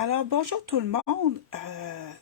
Alors, bonjour tout le monde.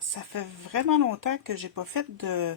Ça fait vraiment longtemps que j'ai pas fait de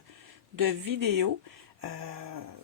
vidéo.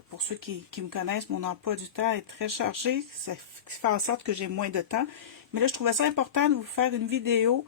Pour ceux qui me connaissent, mon emploi du temps est très chargé. Ça fait en sorte que j'ai moins de temps. Mais là, je trouvais ça important de vous faire une vidéo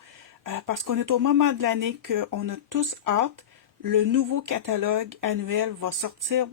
parce qu'on est au moment de l'année qu'on a tous hâte. Le nouveau catalogue annuel va sortir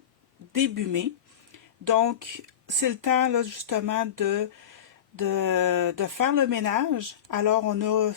début mai. Donc, c'est le temps, là, justement, de faire le ménage. Alors, on a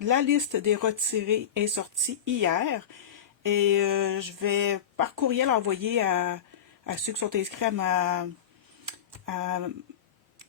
la liste des retirés est sortie hier et je vais par courriel envoyer à ceux qui sont inscrits à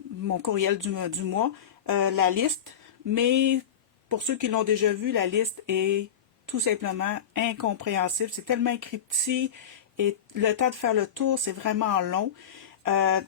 mon courriel du mois la liste. Mais pour ceux qui l'ont déjà vu, la liste est tout simplement incompréhensible. C'est tellement écrit petit et le temps de faire le tour, c'est vraiment long.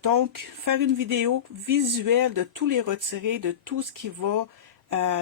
Donc, faire une vidéo visuelle de tous les retirés, de tout ce qui va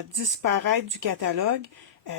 disparaître du catalogue,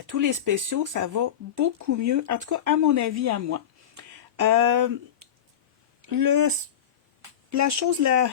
tous les spéciaux, ça va beaucoup mieux, en tout cas à mon avis, à moi. Euh, le, la chose la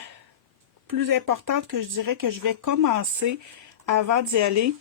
plus importante que je dirais que je vais commencer avant d'y aller,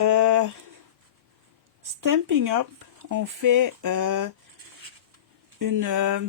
euh, Stampin' Up, on fait une, euh,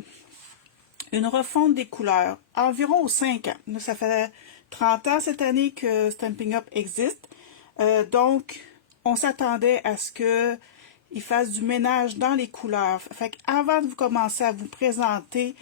une refonte des couleurs, environ aux 5 ans. Nous, ça fait 30 ans cette année que Stampin' Up existe. Donc, on s'attendait à ce qu'ils fassent du ménage dans les couleurs. Fait qu'avant de vous commencer à vous présenter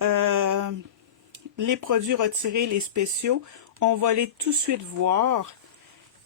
les produits retirés, les spéciaux, on va aller tout de suite voir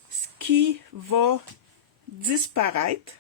ce qui va disparaître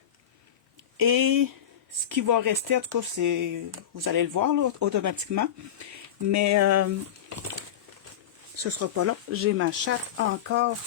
et ce qui va rester. En tout cas, c'est, vous allez le voir là, automatiquement. Mais ce sera pas là. J'ai ma chatte encore.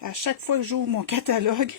À chaque fois que j'ouvre mon catalogue,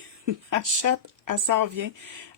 ma chatte, elle s'en vient.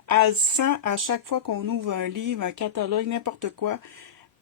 Elle sent à chaque fois qu'on ouvre un livre, un catalogue, n'importe quoi.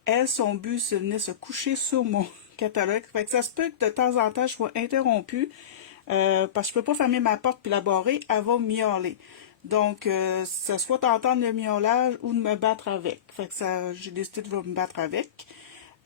Elle, son but, c'est de venir se coucher sur mon catalogue. Fait que ça se peut que de temps en temps, je sois interrompue parce que je peux pas fermer ma porte puis la barrer. Elle va miauler. Donc, ça soit d'entendre le miaulage ou de me battre avec. Fait que ça, j'ai décidé de me battre avec.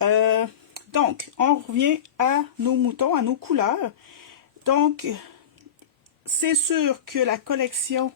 Euh, donc, on revient à nos moutons, à nos couleurs. Donc, c'est sûr que la collection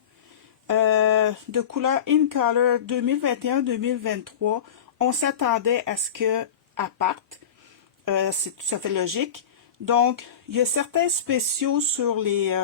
de couleurs In Color 2021-2023, on s'attendait à ce qu'elle parte. C'est tout à fait logique. Donc, il y a certains spéciaux sur les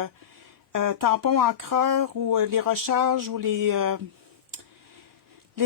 tampons encreurs ou les recharges ou les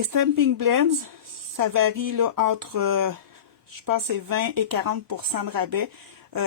Stamping Blends. Ça varie là, entre, je pense, c'est 20 et 40% de rabais.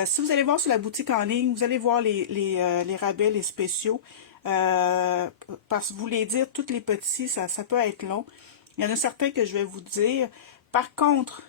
Si vous allez voir sur la boutique en ligne, vous allez voir les rabais, les spéciaux. Parce que vous les dire, tous les petits, ça peut être long. Il y en a certains que je vais vous dire. Par contre,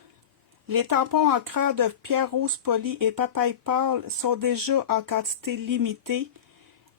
les tampons encreurs de Pierre Rose Poly et Papaye Pâle sont déjà en quantité limitée,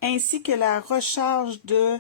ainsi que la recharge de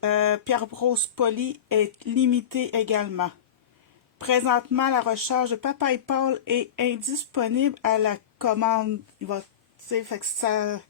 Pierre Rose Poly est limitée également. Présentement, la recharge de Papaye Pâle est indisponible à la commande. Il va, fait que ça,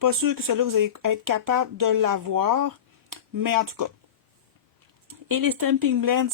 pas sûr que celui-là vous allez être capable de l'avoir, mais en tout cas. Et les Stamping Blends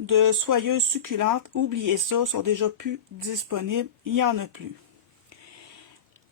de soyeuses succulentes, oubliez ça, sont déjà plus disponibles. Il n'y en a plus.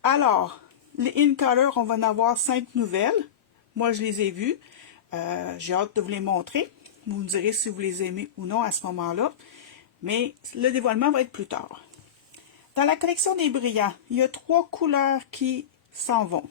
Alors, les In Color, on va en avoir 5 nouvelles. Moi, je les ai vues. J'ai hâte de vous les montrer. Vous me direz si vous les aimez ou non à ce moment-là. Mais le dévoilement va être plus tard. Dans la collection des brillants, il y a 3 couleurs qui s'en vont.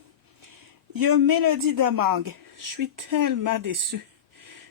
Il y a Mélodie de mangue. Je suis tellement déçue.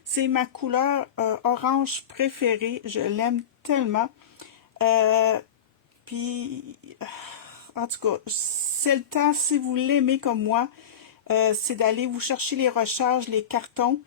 C'est ma couleur orange préférée. Je l'aime tellement. Puis, en tout cas, c'est le temps, si vous l'aimez comme moi, c'est d'aller vous chercher les recharges, les cartons,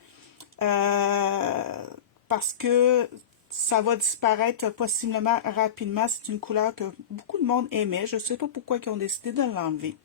parce que ça va disparaître possiblement rapidement. C'est une couleur que beaucoup de monde aimait. Je ne sais pas pourquoi ils ont décidé de l'enlever.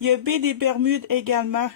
Il y a B des Bermudes également.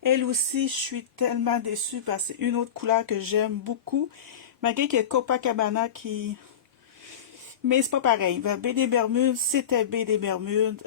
Elle aussi, je suis tellement déçue parce que c'est une autre couleur que j'aime beaucoup. Malgré qu'il y a Copacabana qui... Mais c'est pas pareil. B des Bermudes, c'était B des Bermudes.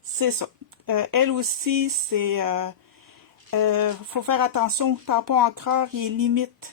C'est ça. Elle aussi, c'est... faut faire attention. Le tampon encreur, il est limite.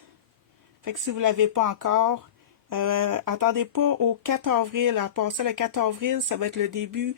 Fait que si vous ne l'avez pas encore, attendez pas au 4 avril. À passer le 4 avril, ça va être le début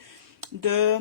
de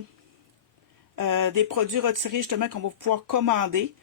des produits retirés justement qu'on va pouvoir commander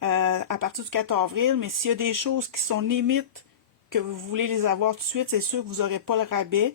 à partir du 4 avril. Mais s'il y a des choses qui sont limites, que vous voulez les avoir tout de suite, c'est sûr que vous n'aurez pas le rabais.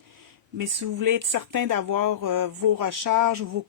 Mais si vous voulez être certain d'avoir vos recharges, vos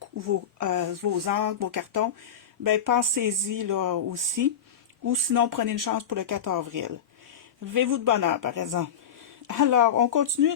encres, vos cartons, ben pensez-y là aussi. Ou sinon, prenez une chance pour le 4 avril. Levez-vous de bonne heure, par exemple. Alors, on continue.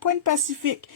Pointe Pacifique.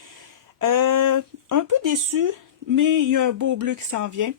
Un peu déçu, mais il y a un beau bleu qui s'en vient.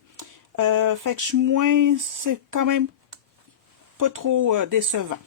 Fait que je suis moins... C'est quand même pas trop décevant.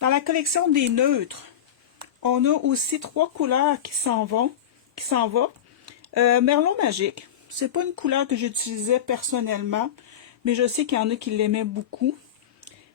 Dans la collection des neutres, on a aussi 3 couleurs qui s'en vont. Merlot Magique. C'est pas une couleur que j'utilisais personnellement, mais je sais qu'il y en a qui l'aimaient beaucoup.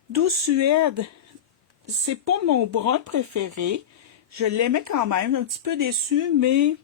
Douce Suède, c'est pas mon brun préféré. Je l'aimais quand même, un petit peu déçu, mais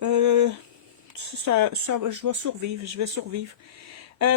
je vais survivre.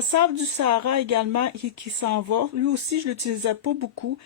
Sable du Sahara également qui s'en va. Lui aussi, je l'utilisais pas beaucoup.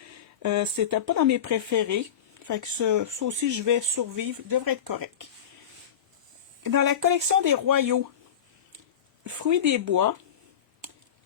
C'était pas dans mes préférés. Fait que ça aussi, je vais survivre. Il devrait être correct. Dans la collection des royaux, Fruits des bois,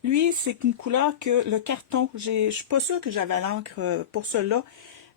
lui, c'est une couleur que le carton, je suis pas sûre que j'avais l'encre pour cela,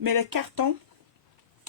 mais le carton,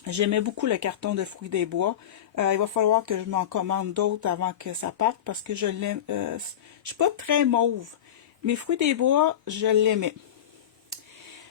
j'aimais beaucoup le carton de Fruits des bois. Il va falloir que je m'en commande d'autres avant que ça parte parce que je l'aime. Je suis pas très mauve, mais Fruits des bois, je l'aimais.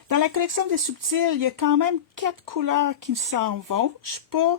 Dans la collection des subtils, il y a quand même 4 couleurs qui s'en vont. Je suis pas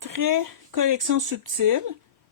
très collection subtile,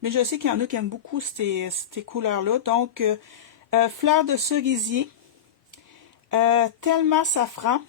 mais je sais qu'il y en a qui aiment beaucoup ces couleurs-là. Donc, fleur de cerisier, tellement safran,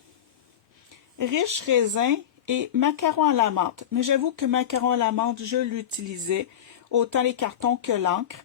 riche raisin et macaron à la menthe. Mais j'avoue que macaron à la menthe, je l'utilisais, autant les cartons que l'encre.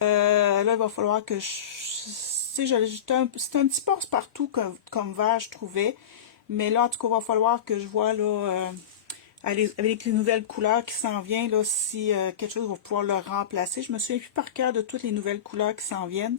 Là, il va falloir que c'est un petit passe-partout comme vert, je trouvais. Mais là, en tout cas, il va falloir que je vois là, avec les nouvelles couleurs qui s'en viennent, là, si quelque chose va pouvoir le remplacer. Je me souviens plus par cœur de toutes les nouvelles couleurs qui s'en viennent.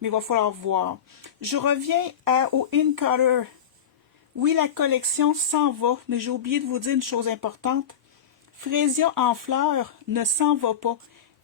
Mais il va falloir voir. Je reviens au In Color. Oui, la collection s'en va, mais j'ai oublié de vous dire une chose importante. Frésia en fleurs ne s'en va pas.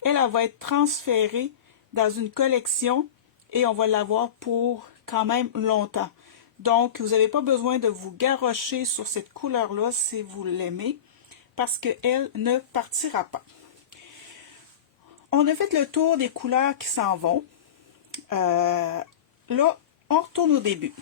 Elle va être transférée dans une collection et on va l'avoir pour quand même longtemps. Donc, vous n'avez pas besoin de vous garrocher sur cette couleur-là si vous l'aimez, parce qu'elle ne partira pas. On a fait le tour des couleurs qui s'en vont. Là, on retourne au début.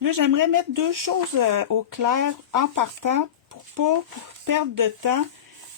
Là, j'aimerais mettre 2 choses au clair en partant pour pas perdre de temps,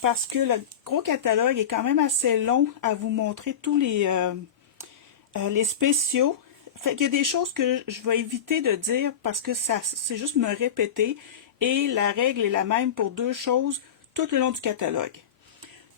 parce que le gros catalogue est quand même assez long à vous montrer tous les spéciaux. Fait qu'il y a des choses que je vais éviter de dire parce que c'est juste me répéter. Et la règle est la même pour 2 choses tout le long du catalogue.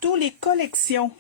Toutes les collections,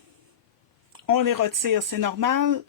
on les retire. C'est normal.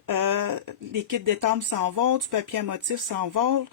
Les kits d'étampes s'en vont, du papier à motif s'en vont,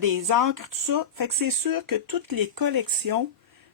des encres, tout ça. Fait que c'est sûr que toutes les collections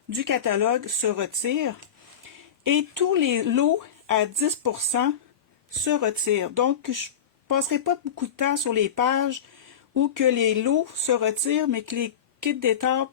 du catalogue se retirent. Et tous les lots à 10% se retirent. Donc, je passerai pas beaucoup de temps sur les pages où que les lots se retirent, mais que les kits d'étampes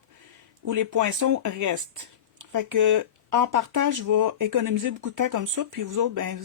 ou les poinçons restent. Fait que, en partage, je vais économiser beaucoup de temps comme ça, puis vous autres, ben,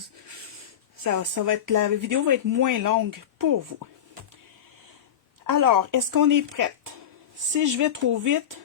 la vidéo va être moins longue pour vous. Alors, est-ce qu'on est prête? Si je vais trop vite,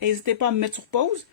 n'hésitez pas à me mettre sur pause,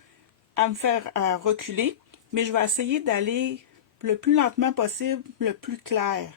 à me faire reculer, mais je vais essayer d'aller le plus lentement possible, le plus clair.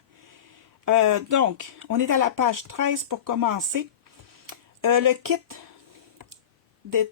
Donc, on est à la page 13 pour commencer. Le kit des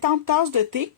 tasses de thé,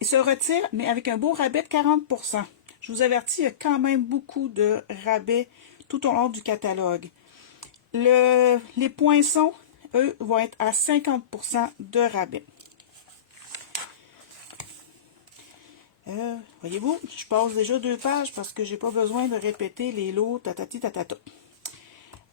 il se retire, mais avec un beau rabais de 40%. Je vous avertis, il y a quand même beaucoup de rabais tout au long du catalogue. Les poinçons, eux, vont être à 50% de rabais. Voyez-vous, je passe déjà 2 pages parce que j'ai pas besoin de répéter les lots tatati tatata.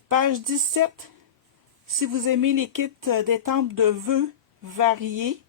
Page 17. Si vous aimez les kits d'étampes de vœux variés,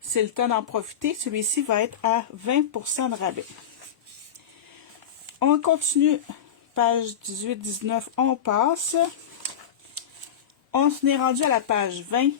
c'est le temps d'en profiter. Celui-ci va être à 20% de rabais. On continue. Page 18-19, on passe. On s'en est rendu à la page 20.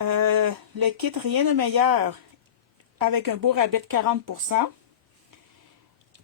Le kit Rien de meilleur avec un beau rabais de 40%.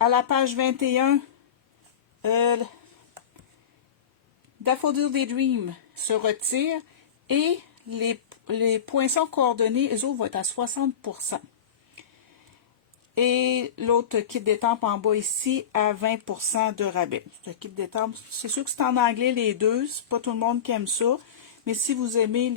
À la page 21, Daffodil Daydream se retire et les poinçons coordonnés, eux autres, vont être à 60%. Et l'autre kit d'étampes en bas ici à 20% de rabais. Le kit d'étampes, c'est sûr que c'est en anglais les deux, c'est pas tout le monde qui aime ça. Mais si vous aimez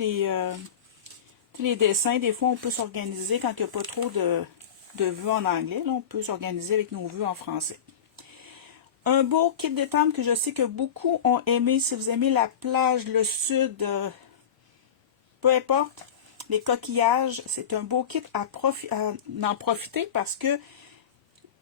les dessins, des fois on peut s'organiser quand il n'y a pas trop de vues en anglais. Là, on peut s'organiser avec nos vues en français. Un beau kit d'étampes que je sais que beaucoup ont aimé. Si vous aimez la plage, le sud, peu importe, les coquillages, c'est un beau kit à en profiter parce que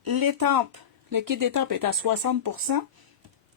l'étampe, le kit d'étampes est à 60%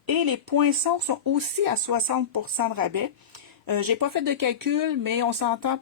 et les poinçons sont aussi à 60% de rabais. J'ai pas fait de calcul, mais on s'entend,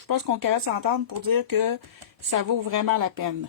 je pense qu'on pourrait s'entendre pour dire que ça vaut vraiment la peine.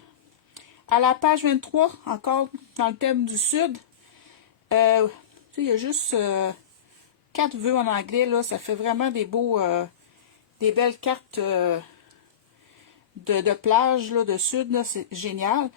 À la page 23, encore dans le thème du Sud, il y a juste 4 vues en anglais, là, ça fait vraiment des belles cartes de plage, là, de Sud, là, c'est génial.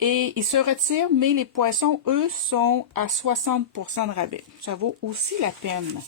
Et ils se retirent, mais les poissons, eux, sont à 60% de rabais. Ça vaut aussi la peine.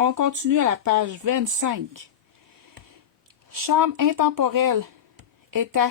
On continue à la page 25. Charme intemporel est à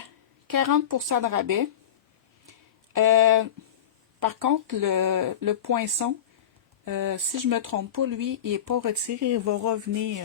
40% de rabais. Par contre, le poinçon, si je ne me trompe pas, lui, il n'est pas retiré, il va revenir.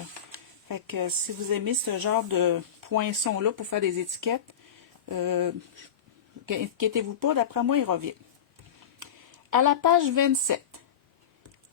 Fait que si vous aimez ce genre de poinçon-là pour faire des étiquettes, inquiétez-vous pas, d'après moi, il revient. À la page 27,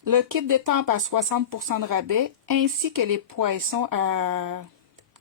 le kit d'étampes à 60% de rabais, ainsi que les poinçons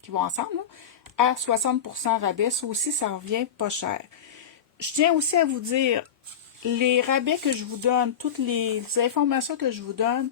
qui vont ensemble, là, à 60% rabais. Ça aussi, ça revient pas cher. Je tiens aussi à vous dire, les rabais que je vous donne, toutes les informations que je vous donne,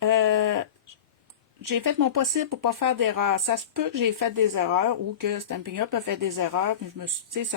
j'ai fait mon possible pour ne pas faire d'erreurs. Ça se peut que j'ai fait des erreurs ou que Stampin' Up a fait des erreurs. Puis je me suis dit,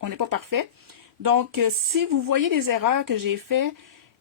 on n'est pas parfait. Donc, si vous voyez des erreurs que j'ai faites,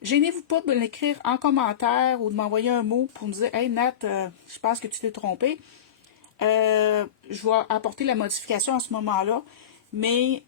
gênez-vous pas de me l'écrire en commentaire ou de m'envoyer un mot pour me dire « Hey Nat, je pense que tu t'es trompé. » Je vais apporter la modification à ce moment-là. Mais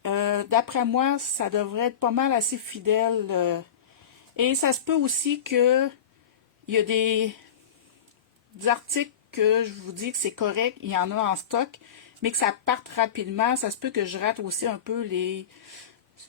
d'après moi, ça devrait être pas mal assez fidèle. Et ça se peut aussi que il y a des articles que je vous dis que c'est correct, il y en a en stock, mais que ça parte rapidement. Ça se peut que je rate aussi un peu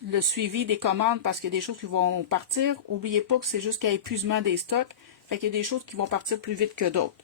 le suivi des commandes parce qu'il y a des choses qui vont partir. N'oubliez pas que c'est juste qu'il y a épuisement des stocks. Fait qu'il y a des choses qui vont partir plus vite que d'autres.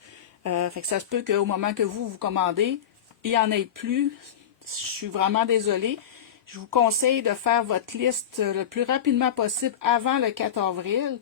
Fait que ça se peut qu'au moment que vous commandez, il n'y en ait plus. Je suis vraiment désolée. Je vous conseille de faire votre liste le plus rapidement possible avant le 4 avril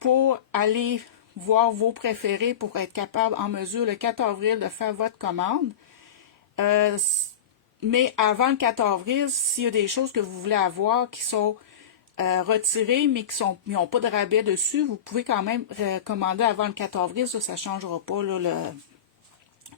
pour aller voir vos préférés pour être capable en mesure le 4 avril de faire votre commande. Mais avant le 4 avril, s'il y a des choses que vous voulez avoir qui sont retirées mais qui n'ont pas de rabais dessus, vous pouvez quand même commander avant le 4 avril. Ça ne changera pas là,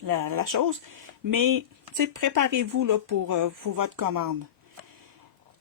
la chose. Mais préparez-vous là, pour votre commande.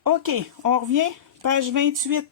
OK, on revient. Page 28.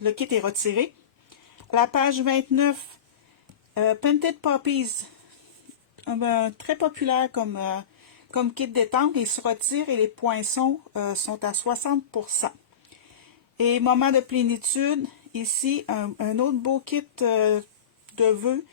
Le kit est retiré. La page 29. Painted Poppies. Très populaire comme kit d'étampe. Il se retire et les poinçons sont à 60%. Et moment de plénitude. Ici, un autre beau kit de vœux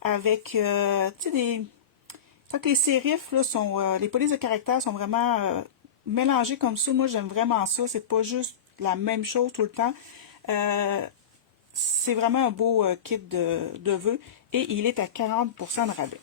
avec, tu sais, des... Fait que les sérifs, là, les polices de caractère sont vraiment mélangés comme ça. Moi, j'aime vraiment ça. C'est pas juste la même chose tout le temps. C'est vraiment un beau kit de vœux. Et il est à 40% de rabais.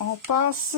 On passe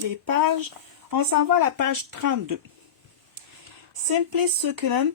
les pages. On s'en va à la page 32. Simply Succulent.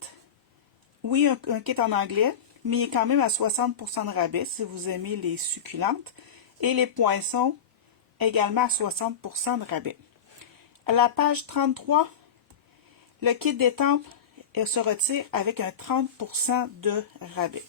Oui, un kit en anglais, mais il est quand même à 60% de rabais si vous aimez les succulentes. Et les poinçons, également à 60% de rabais. À la page 33, le kit d'étampes se retire avec un 30% de rabais.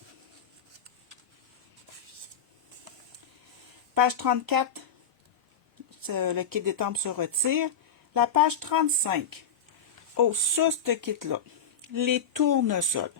Page 34, le kit d'étampes se retire. La page 35, oh, ça, ce kit-là, les tournesols.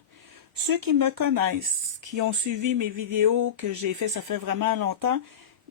Ceux qui me connaissent, qui ont suivi mes vidéos que j'ai fait, ça fait vraiment longtemps,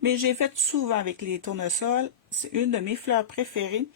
mais j'ai fait souvent avec les tournesols, C'est une de mes fleurs préférées,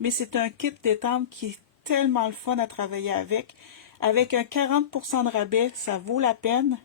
mais c'est un kit détente qui est tellement le fun à travailler avec. Avec un 40% de rabais, ça vaut la peine.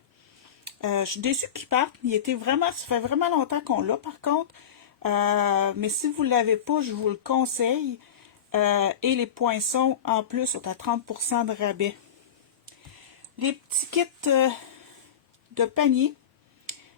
Je suis déçue qu'il parte. Ça fait vraiment longtemps qu'on l'a par contre. Mais si vous ne l'avez pas, je vous le conseille. Et les poinçons, en plus, sont à 30% de rabais. Les petits kits de panier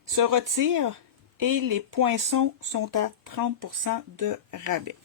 se retirent et les poinçons sont à 30% de rabais.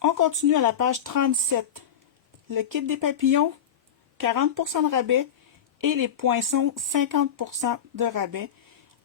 On continue à la page 37. Le kit des papillons, 40% de rabais et les poinçons, 50% de rabais.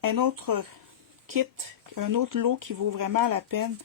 Un autre kit, un autre lot qui vaut vraiment la peine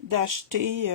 d'acheter,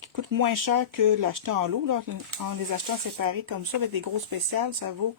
qui coûte moins cher que l'acheter en lot, là, en les achetant séparés comme ça avec des gros spéciales, ça vaut,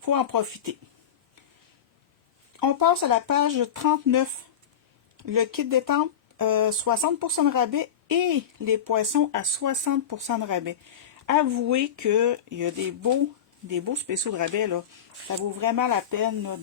faut en profiter. On passe à la page 39. Le kit détente, 60% de rabais et les poissons à 60% de rabais. Avouez qu'il y a des beaux spéciaux de rabais, là. Ça vaut vraiment la peine là,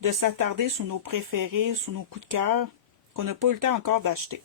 de s'attarder sur nos préférés, sur nos coups de cœur, qu'on n'a pas eu le temps encore d'acheter.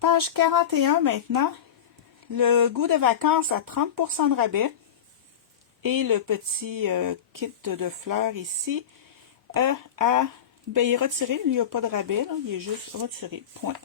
Page 41 maintenant. Le goût de vacances à 30% de rabais. Et le petit kit de fleurs ici il est retiré, il n'y a pas de rabais, là, il est juste retiré, point.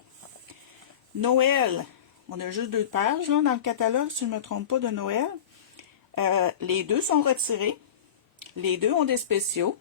Noël, on a juste 2 pages là, dans le catalogue, si je ne me trompe pas, de Noël. Les 2 sont retirés, les 2 ont des spéciaux.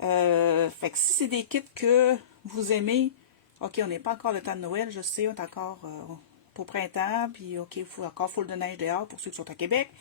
Fait que si c'est des kits que vous aimez, ok, on n'est pas encore le temps de Noël, je sais, on est encore au printemps, puis ok, il faut encore full de neige dehors pour ceux qui sont à Québec.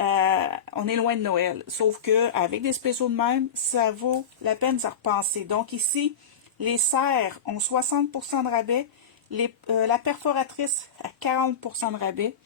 On est loin de Noël. Sauf que avec des spéciaux de même, ça vaut la peine de se repenser. Donc ici, les serres ont 60% de rabais, la perforatrice à 40% de rabais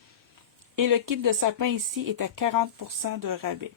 et le kit de sapin ici est à 40% de rabais.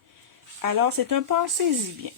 Alors, c'est un pensez-y bien.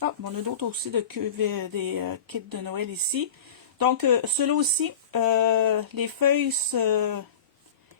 Ah, on a d'autres aussi des kits de Noël ici. Donc, ceux-là aussi, les feuilles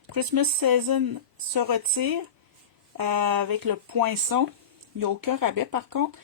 Christmas Season se retire avec le poinçon. Il n'y a aucun rabais par contre.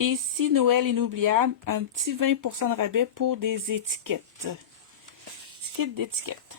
Et ici, Noël inoubliable, un petit 20% de rabais pour des étiquettes. Étiquettes d'étiquettes.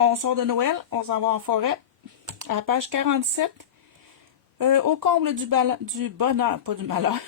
On sort de Noël, on s'en va en forêt. À la page 47, au comble du bonheur, pas du malheur.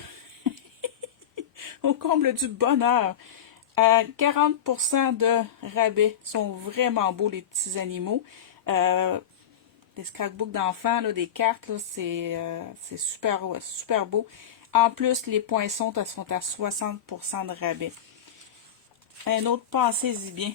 Au comble du bonheur. 40% de rabais. Sont vraiment beaux les petits animaux. Des scrapbooks d'enfants, des cartes, c'est super, super beau. En plus, les poinçons sont à 60% de rabais. Un autre, pensez-y bien.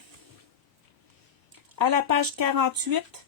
À la page 48,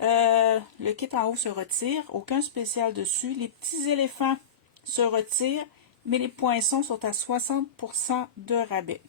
le kit en haut se retire. Aucun spécial dessus. Les petits éléphants se retirent, mais les poinçons sont à 60% de rabais.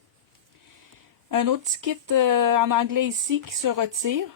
Un autre petit kit en anglais ici qui se retire.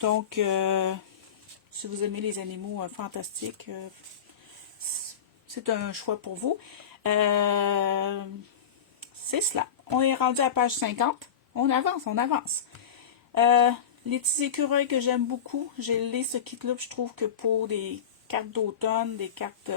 Donc, si vous aimez les animaux fantastiques, c'est un choix pour vous. C'est cela. On est rendu à la page 50. On avance, on avance. Les petits écureuils que j'aime beaucoup, j'ai ce kit-là, je trouve que pour des cartes d'automne, des cartes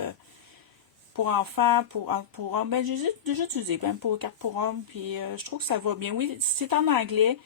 pour enfants, pour hommes, ben, j'ai déjà utilisé, même pour cartes pour hommes, puis je trouve que ça va bien. Oui, c'est en anglais,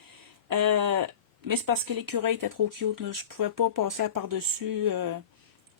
mais c'est parce que l'écureuil était trop cute, là. Je pouvais pas passer par-dessus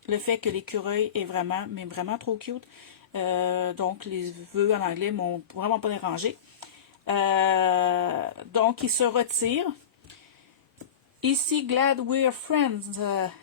le fait que l'écureuil est vraiment, mais vraiment trop cute. Donc, les vœux en anglais m'ont vraiment pas dérangé. Donc, il se retire. Ici, Glad We're Friends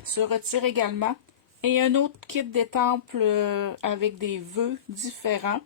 se retire également. Et un autre kit des temples avec des vœux différents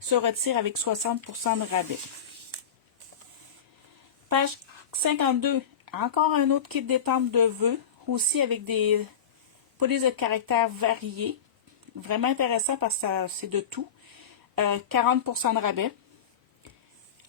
se retire avec 60% de rabais. Page 52. Encore un autre kit des temples de vœux, aussi avec des polices de caractère variés. Vraiment intéressant parce que c'est de tout. 40% de rabais.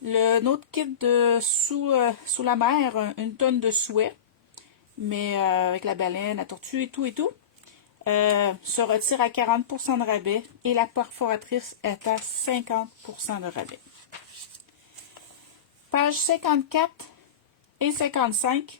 Notre kit de sous la mer, une tonne de souhaits, mais avec la baleine, la tortue et tout, se retire à 40% de rabais et la perforatrice est à 50% de rabais. Page 54 et 55,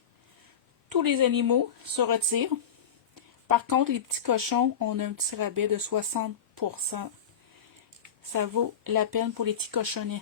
tous les animaux se retirent. Par contre, les petits cochons, on a un petit rabais de 60%. Ça vaut la peine pour les petits cochonnets.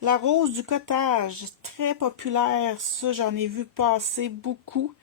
La rose du cottage, très populaire. Ça, j'en ai vu passer beaucoup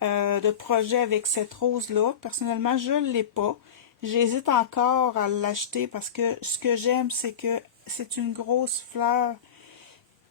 de projets avec cette rose-là. Personnellement, je ne l'ai pas. J'hésite encore à l'acheter parce que ce que j'aime, c'est que c'est une grosse fleur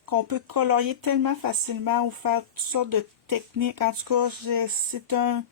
qu'on peut colorier tellement facilement ou faire toutes sortes de techniques. En tout cas, c'est un...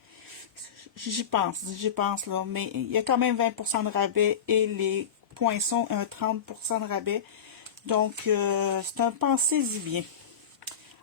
j'y pense là, mais il y a quand même 20% de rabais et les poinçons un 30% de rabais. Donc, c'est un pensez-y bien.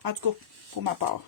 En tout cas, pour ma part.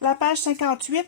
La page 58,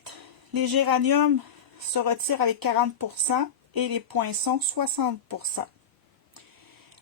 les géraniums se retirent avec 40% et les poinçons 60%.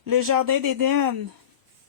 Le jardin d'Éden,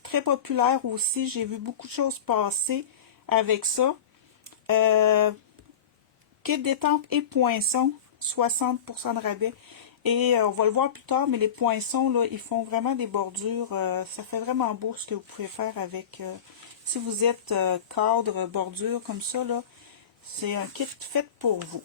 très populaire aussi. J'ai vu beaucoup de choses passer avec ça. Kit d'étampes et poinçons, 60% de rabais. Et on va le voir plus tard, mais les poinçons, là, ils font vraiment des bordures. Ça fait vraiment beau ce que vous pouvez faire avec... si vous êtes cadre, bordure comme ça, là, c'est un kit fait pour vous.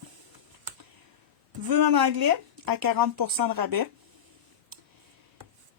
Vœux en anglais, à 40% de rabais.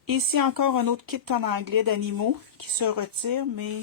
Ici, encore un autre kit en anglais d'animaux qui se retire, mais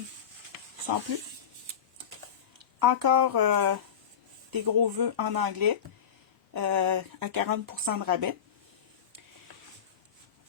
sans plus. Encore des gros vœux en anglais à 40% de rabais.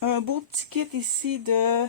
Un beau petit kit ici de,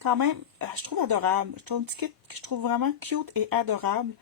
quand même, je trouve adorable. Je trouve un petit kit que je trouve vraiment cute et adorable.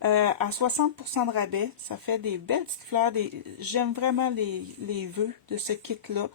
À 60% de rabais. Ça fait des belles petites fleurs. J'aime vraiment les vœux de ce kit-là.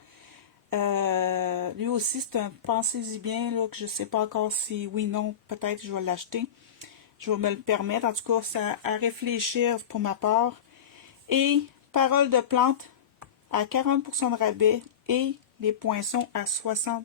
Lui aussi, c'est un pensez-y bien, là, que je ne sais pas encore si oui, non, peut-être je vais l'acheter. Je vais me le permettre. En tout cas, c'est à réfléchir pour ma part. Et paroles de plantes à 40% de rabais et les poinçons à 60%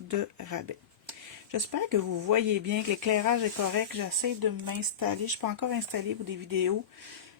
de rabais. J'espère que vous voyez bien, que l'éclairage est correct. J'essaie de m'installer. Je ne suis pas encore installée pour des vidéos.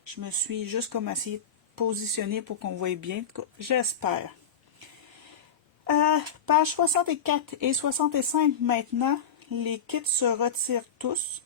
Je me suis juste comme essayé de positionner pour qu'on voie bien. J'espère. Page 64 et 65 maintenant, les kits se retirent tous.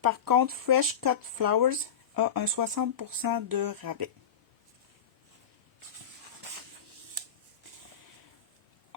Par contre, Fresh Cut Flowers a un 60% de rabais.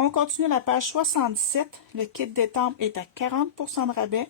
On continue la page 67. Le kit d'étampes est à 40% de rabais.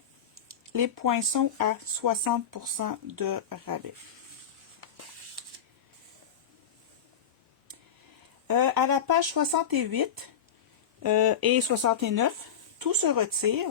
Les poinçons à 60% de rabais. À la page 68 et 69, tout se retire.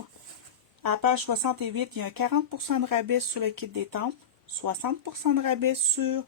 À la page 68, il y a un 40% de rabais sur le kit d'étampes, 60% de rabais sur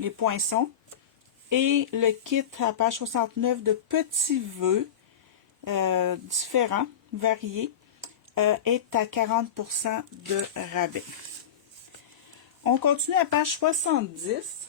les poinçons. Et le kit à la page 69 de petits vœux différents, variés, est à 40% de rabais. On continue à la page 70.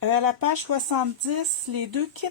À la page 70, les deux kits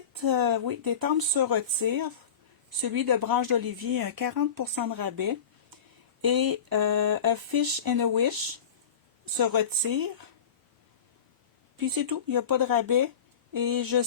d'étampes se retirent. Celui de branche d'olivier a un 40% de rabais. Et A Fish and a Wish se retire. Puis c'est tout, il n'y a pas de rabais. Et je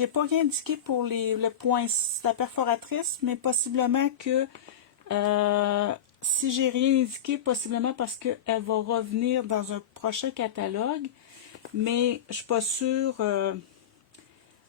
n'ai pas rien indiqué pour le point, la perforatrice, mais possiblement que si j'ai rien indiqué, possiblement parce qu'elle va revenir dans un prochain catalogue, mais je ne suis pas sûre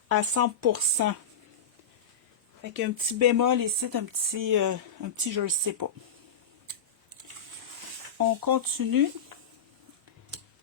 à 100%. Avec un petit bémol ici, un petit je ne sais pas. On continue.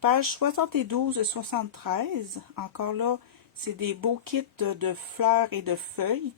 Page 72 et 73. Encore là, c'est des beaux kits de fleurs et de feuilles.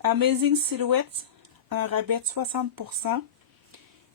Amazing Silhouette, un rabais de 60%.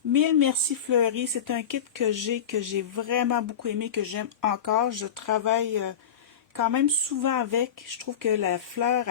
1000 Merci Fleury, c'est un kit que j'ai vraiment beaucoup aimé, que j'aime encore. Je travaille quand même souvent avec. Je trouve que la fleur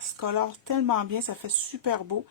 se colore tellement bien, ça fait super beau.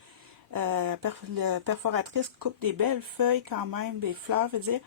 La perforatrice coupe des belles feuilles quand même, des fleurs, veut dire.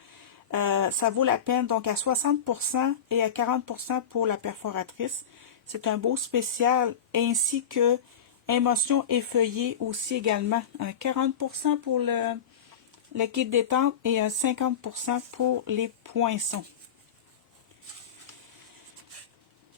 Ça vaut la peine, donc à 60% et à 40% pour la perforatrice. C'est un beau spécial, ainsi que émotion effeuillée aussi également. Un 40% pour le kit d'étampes et un 50% pour les poinçons.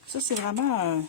Ça, c'est vraiment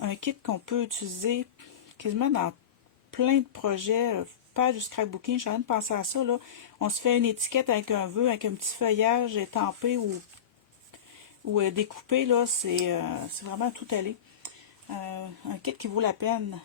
un kit qu'on peut utiliser quasiment dans plein de projets. Pas du scrapbooking, je suis en train de penser à ça, là. on se fait une étiquette avec un vœu, avec un petit feuillage étampé ou découpé, là, c'est vraiment tout allé. Un kit qui vaut la peine.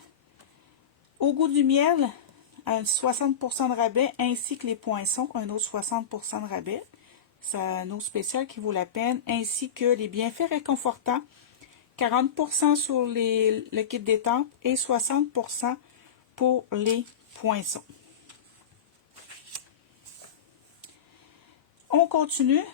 Au goût du miel, un 60% de rabais, ainsi que les poinçons, un autre 60% de rabais. C'est un autre spécial qui vaut la peine, ainsi que les bienfaits réconfortants, 40% sur le kit d'étampes et 60% pour les poinçons. On continue,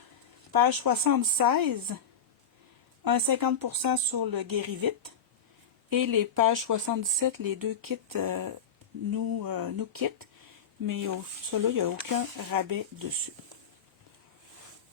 page 76, un 50% sur le guéri-vite. Et les pages 77, les deux kits nous quittent, mais ceux-là, il n'y a aucun rabais dessus.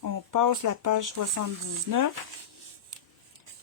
On passe la page 79.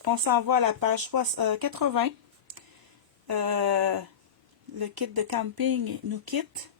On s'en va à la page 80. Le kit de camping nous quitte.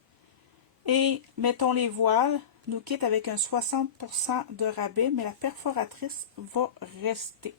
Et mettons les voiles, nous quitte avec un 60% de rabais, mais la perforatrice va rester.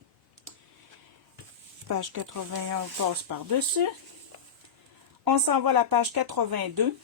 Page 81, on passe par-dessus. On s'en va à la page 82.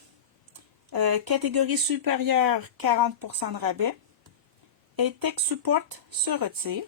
Catégorie supérieure, 40% de rabais. Et Tech Support se retire.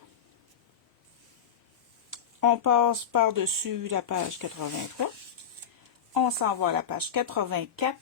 On passe par-dessus la page 83. On s'en va à la page 84.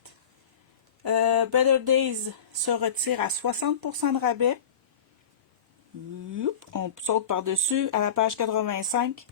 Better Days se retire à 60% de rabais. On saute par-dessus à la page 85.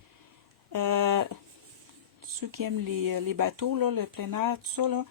Ceux qui aiment les bateaux, là, le plein air, tout ça, là,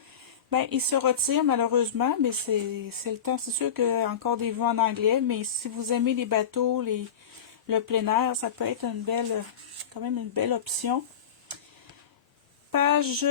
ben, ils se retirent malheureusement, mais c'est le temps. C'est sûr qu'il y a encore des vues en anglais, mais si vous aimez les bateaux, le plein air, ça peut être quand même une belle option. Page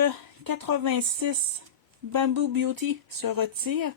86, Bamboo Beauty se retire,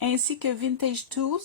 ainsi que Vintage Tools.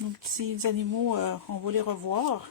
Nos petits animaux, on va les revoir.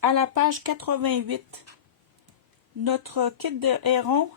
À la page 88, notre kit de héron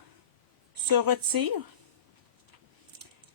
se retire.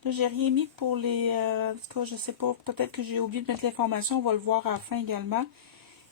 Là, j'ai rien mis pour les... en tout cas, je sais pas, peut-être que j'ai oublié de mettre l'information. On va le voir à la fin également.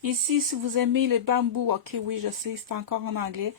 Ici, si vous aimez le bambou, ok, oui, je sais, c'est encore en anglais.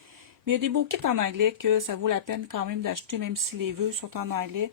Mais il y a des beaux kits en anglais que ça vaut la peine quand même d'acheter, même si les vœux sont en anglais.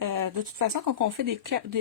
De toute façon, quand on fait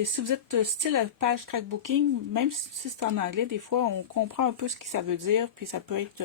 si vous êtes style page scrapbooking, même si c'est en anglais, des fois, on comprend un peu ce que ça veut dire, puis ça peut être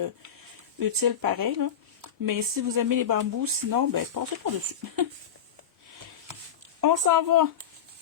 utile pareil, là. Mais si vous aimez les bambous, sinon, ben, passez par-dessus. On s'en va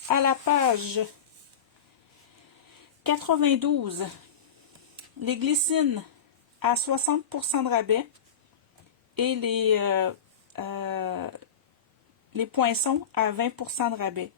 à la page 92. Les glycines à 60% de rabais et les poinçons à 20% de rabais.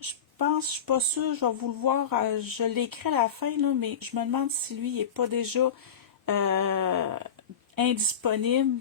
Je pense, je suis pas sûre, je vais vous le voir, je l'ai écrit à la fin, là, mais je me demande si lui n'est pas déjà indisponible.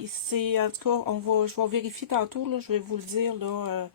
En tout cas, je vais vérifier tantôt, là, je vais vous le dire là,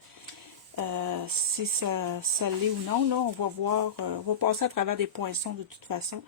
si ça l'est ou non. Là, on va voir, on va passer à travers des poinçons de toute façon.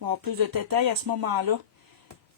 On va avoir plus de détails à ce moment-là.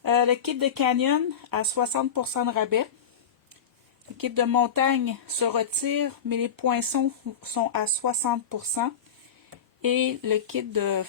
Le kit de Canyon à 60% de rabais. Le kit de montagne se retire, mais les poinçons sont à 60%. Et le kit de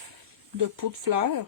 pot de fleurs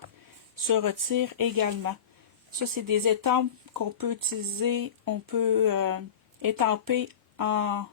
se retire également. Ça, c'est des étampes qu'on peut utiliser. On peut étamper en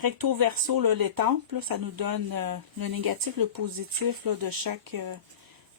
recto verso l'étampe. Ça nous donne le négatif, le positif là, de chaque...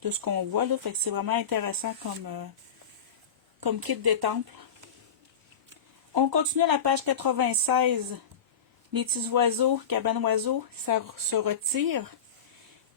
de ce qu'on voit là, fait que c'est vraiment intéressant comme kit d'étampe. On continue à la page 96. Les petits oiseaux, cabane oiseaux, ça se retire.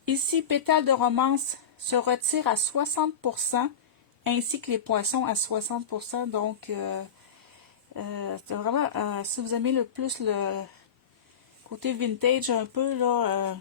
Ici, pétales de romance se retire à 60%, ainsi que les poissons à 60%. Donc, c'est vraiment, si vous aimez le plus le côté vintage un peu, là,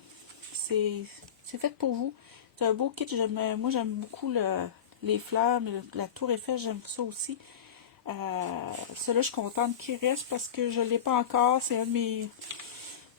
c'est fait pour vous. C'est un beau kit. Moi, j'aime beaucoup les fleurs, mais la tour Eiffel, j'aime ça aussi. Celui-là, je suis contente qu'il reste parce que je ne l'ai pas encore. C'est un de mes...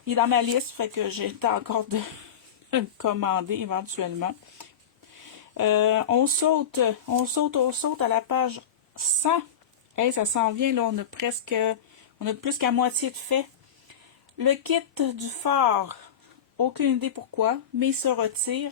Il est dans ma liste, fait que j'ai le temps encore de le commander éventuellement. On saute à la page 100. Hey, ça s'en vient, là, on a plus qu'à moitié de fait. Le kit du phare, aucune idée pourquoi, mais il se retire.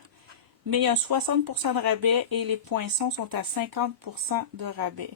Mais il y a un 60% de rabais et les poinçons sont à 50% de rabais.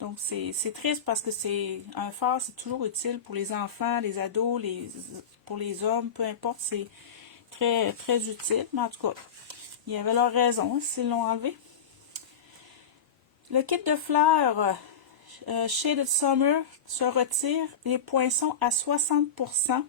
Donc, c'est triste parce que c'est un phare, c'est toujours utile pour les enfants, les ados, pour les hommes, peu importe, c'est très, très utile. Mais en tout cas, il y avait leur raison, hein, s'ils l'ont enlevé. Le kit de fleurs Shaded Summer se retire, les poinçons à 60%.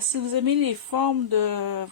Si vous aimez les formes de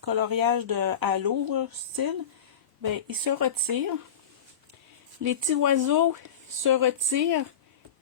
coloriage de halo style, ben, il se retire. Les petits oiseaux se retirent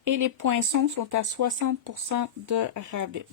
et les poinçons sont à 60% de rabais.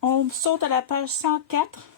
On saute à la page 104.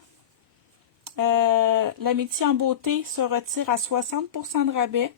L'amitié en beauté se retire à 60% de rabais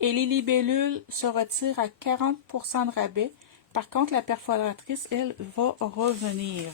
et les libellules se retirent à 40% de rabais. Par contre, la perforatrice, elle, va revenir.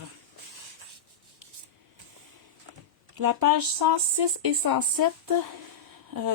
La page 106 et 107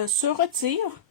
se retirent.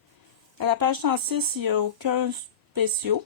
À la page 106, il n'y a aucun spécial.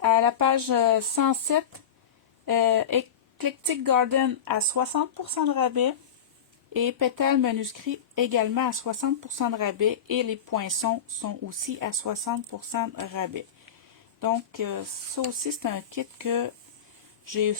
À la page 107, Eclectic Garden à 60% de rabais. Et Pétale manuscrit également à 60% de rabais. Et les poinçons sont aussi à 60% de rabais. Donc, ça aussi, c'est un kit que j'ai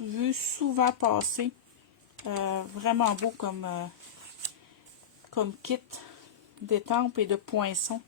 vu souvent passer. Vraiment beau comme kit d'étampes et de poinçons.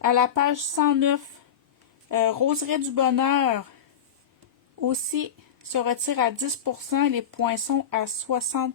À la page 109, Roseraie du Bonheur aussi se retire à 10% et les poinçons à 60%.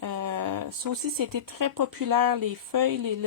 Ça aussi, c'était très populaire. Les feuilles,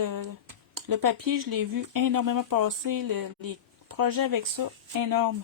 le papier, je l'ai vu énormément passer. Les projets avec ça, énormes.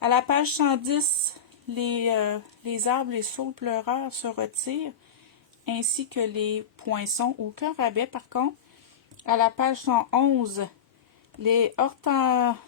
À la page 110, les arbres, les saules pleureurs se retirent, ainsi que les poinçons. Aucun rabais, par contre. À la page 111, les hortensias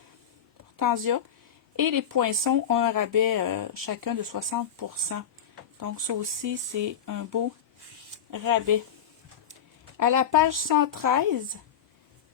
et les poinçons ont un rabais chacun de 60%. Donc, ça aussi, c'est un beau rabais. À la page 113,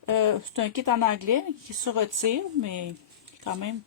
c'est un kit en anglais qui se retire, mais quand même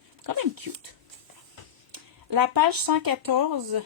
cute. La page 114,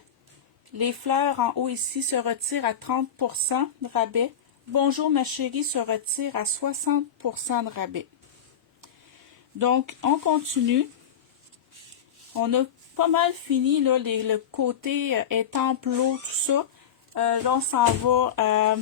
les fleurs en haut ici se retirent à 30% de rabais. Bonjour ma chérie se retire à 60% de rabais. Donc, on continue. On a pas mal fini là, le côté étampe l'eau, tout ça. Là, on s'en va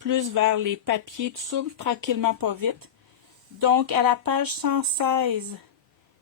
plus vers les papiers, tout ça, tranquillement, pas vite. Donc, à la page 116,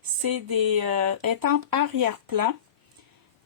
c'est des étampes arrière-plan.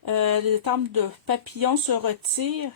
Les étampes de papillons se retirent.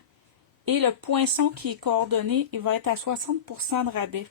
Et le poinçon qui est coordonné, il va être à 60% de rabais.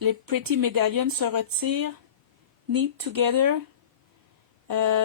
Les Pretty Medallions se retirent. Knit Together.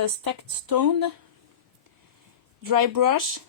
Stacked Stone. Dry Brush.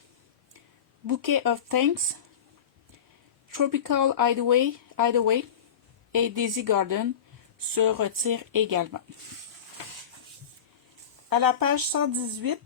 Bouquet of Thanks. Tropical Hideaway et Daisy Garden se retirent également. À la page 118,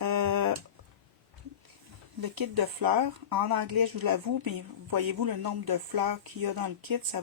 le kit de fleurs. En anglais, je vous l'avoue, mais voyez-vous le nombre de fleurs qu'il y a dans le kit, ça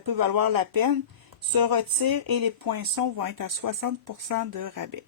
peut valoir la peine. Se retire et les poinçons vont être à 60% de rabais.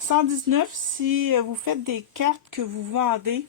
119, si vous faites des cartes que vous vendez,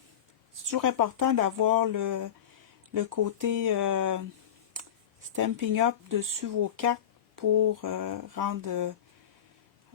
c'est toujours important d'avoir le côté Stamping Up dessus vos cartes pour rendre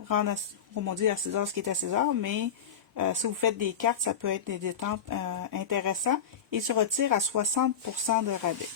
comme on dit, à César ce qui est à César, mais si vous faites des cartes, ça peut être des étampes intéressants. Il se retire à 60% de rabais.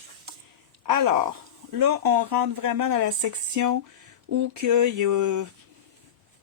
Alors, là, on rentre vraiment dans la section où il y a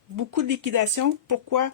beaucoup de liquidation. Pourquoi?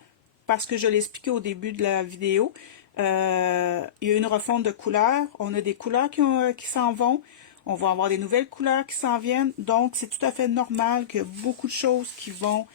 Parce que je l'ai expliqué au début de la vidéo. Il y a une refonte de couleurs. On a des couleurs qui s'en vont. On va avoir des nouvelles couleurs qui s'en viennent. Donc, c'est tout à fait normal qu'il y a beaucoup de choses qui vont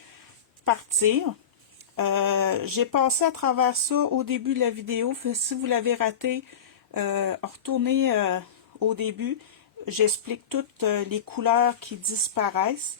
partir. J'ai passé à travers ça au début de la vidéo. Si vous l'avez raté, retournez au début. J'explique toutes les couleurs qui disparaissent.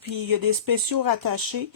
Puis, il y a des spéciaux rattachés.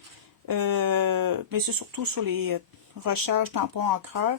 Mais c'est surtout sur les recharges tampons encreurs.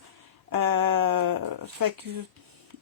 Fait que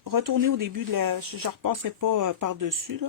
retournez au début de la... Je ne repasserai pas par-dessus.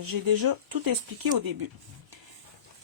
J'ai déjà tout expliqué au début.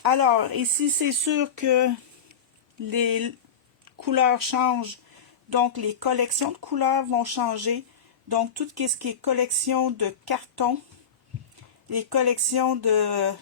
Alors, ici, c'est sûr que les couleurs changent Donc, les collections de couleurs vont changer. Donc, tout ce qui est collection de carton, les collections de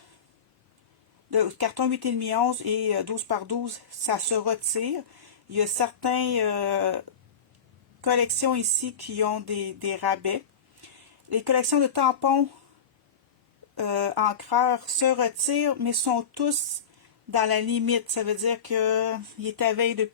carton 8,5 11 et 12 par 12, ça se retire. Il y a certaines collections ici qui ont des rabais. Les collections de tampons encreurs se retirent, mais sont tous dans la limite. Ça veut dire qu'il est à veille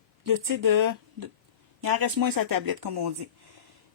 il en reste moins sa tablette, comme on dit.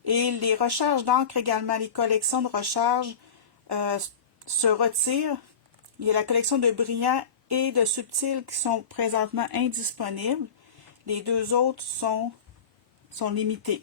Et les recharges d'encre également, les collections de recharge se retirent. Il y a la collection de brillants et de subtils qui sont présentement indisponibles. Les deux autres sont limités.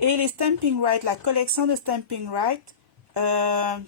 Et les Stamping Right, la collection de Stamping Right, elle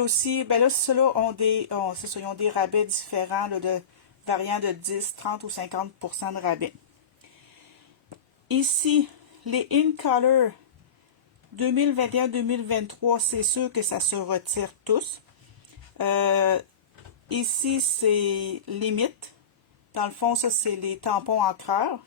aussi, ben là, ceux-là ont ils ont des rabais différents, là, variant de 10, 30 ou 50% de rabais. Ici, les In Color 2021-2023, c'est sûr que ça se retire tous. Ici, c'est limite. Dans le fond, ça, c'est les tampons encreurs.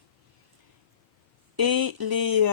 Et les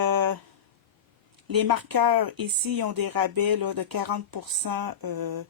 marqueurs, ici, ils ont des rabais là, de 40%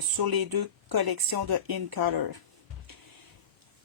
sur les deux collections de In Color.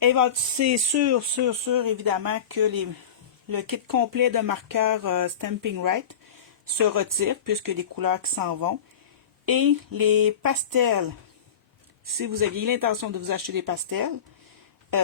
Et c'est sûr, évidemment, que le kit complet de marqueurs Stamping Right se retire, puisque les couleurs qui s'en vont. Et les pastels, si vous aviez l'intention de vous acheter des pastels,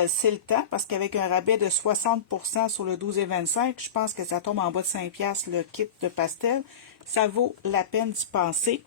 c'est le temps, parce qu'avec un rabais de 60% sur le 12 et 25, je pense que ça tombe en bas de 5$ le kit de pastel. Ça vaut la peine d'y penser.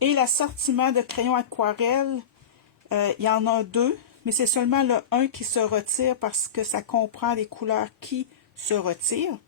Et l'assortiment de crayons aquarelle, il y en a deux, mais c'est seulement le 1 qui se retire parce que ça comprend les couleurs qui se retirent,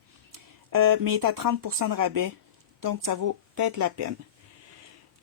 mais il est à 30% de rabais, donc ça vaut peut-être la peine.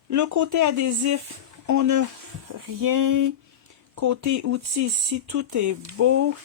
Le côté adhésif, on n'a rien. Côté outils ici, tout est beau.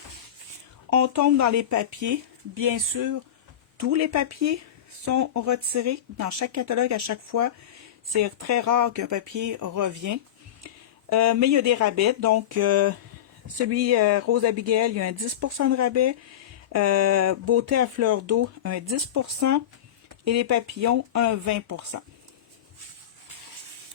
On tombe dans les papiers. Bien sûr, tous les papiers sont retirés dans chaque catalogue à chaque fois. C'est très rare qu'un papier revient. Mais il y a des rabais. Donc, celui Rose Abigail, il y a un 10% de rabais. Beauté à fleur d'eau, un 10%. Et les papillons, un 20%.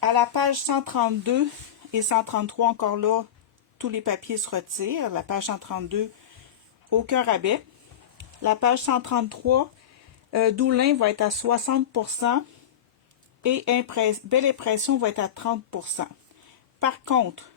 À la page 132 et 133, encore là, tous les papiers se retirent. La page 132, aucun rabais. La page 133, Doulin va être à 60% et Belle Impression va être à 30%. Par contre,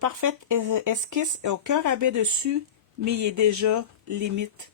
Parfaite Esquisse, aucun rabais dessus, mais il est déjà limite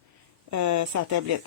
sa tablette.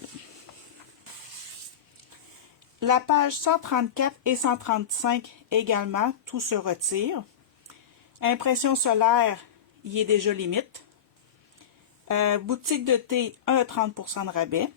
La page 134 et 135 également, tout se retire. Impression solaire, il est déjà limite. Boutique de thé, 1 à 30% de rabais.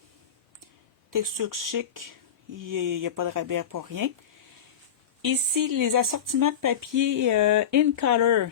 Texture chic, il n'y a pas de rabais pour rien. Ici, les assortiments de papier In Color.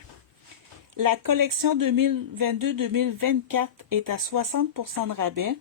La collection 2022-2024 est à 60% de rabais.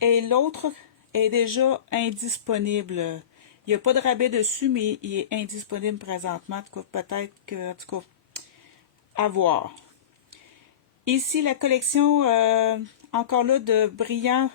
Et l'autre est déjà indisponible. Il n'y a pas de rabais dessus, mais il est indisponible présentement. En tout cas, peut-être que, en tout cas, à voir. Ici, la collection, encore là, de brillants,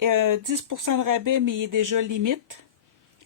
10% de rabais, mais il est déjà limite.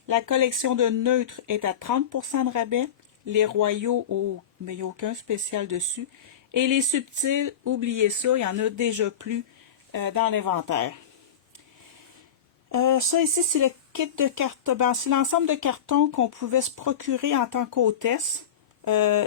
La collection de neutres est à 30% de rabais. Les royaux, mais il n'y a aucun spécial dessus. Et les subtils, oubliez ça, il y en a déjà plus dans l'inventaire. Ça ici, c'est le kit de carton. C'est l'ensemble de cartons qu'on pouvait se procurer en tant qu'hôtesse.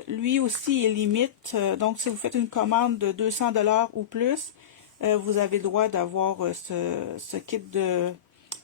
Lui aussi est limite. Donc, si vous faites une commande de 200$ ou plus, vous avez le droit d'avoir ce kit de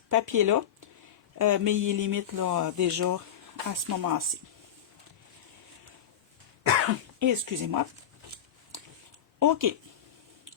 papier-là. Mais il est limite là, déjà à ce moment-ci. Excusez-moi. OK.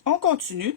On continue.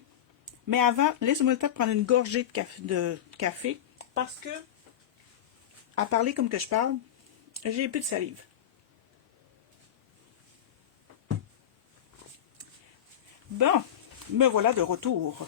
Mais avant, laissez-moi le temps de prendre une gorgée de café parce que, à parler comme que je parle, j'ai plus de salive. Bon, me voilà de retour.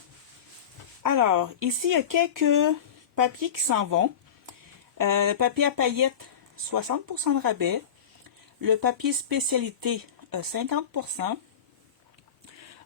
Alors, ici, il y a quelques papiers qui s'en vont. Le papier à paillettes, 60% de rabais. Le papier spécialité, 50%.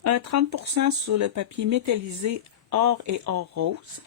un 30% sur le papier métallisé or et or rose.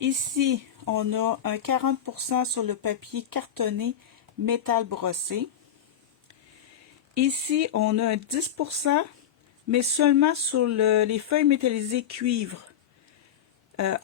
Ici, on a un 40% sur le papier cartonné métal brossé. Ici, on a un 10%, mais seulement sur les feuilles métallisées cuivre.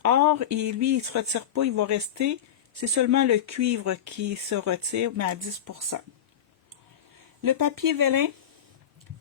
Or, et lui, il ne se retire pas, il va rester. C'est seulement le cuivre qui se retire, mais à 10%. Le papier vélin,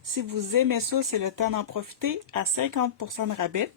si vous aimez ça, c'est le temps d'en profiter, à 50% de rabais.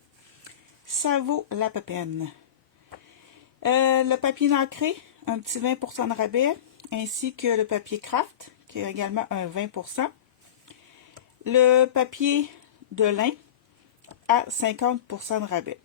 Ça vaut la peine. Le papier nacré, un petit 20% de rabais, ainsi que le papier craft, qui a également un 20%. Le papier de lin, à 50% de rabais.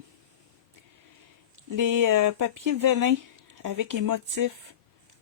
Les papiers vélin avec les motifs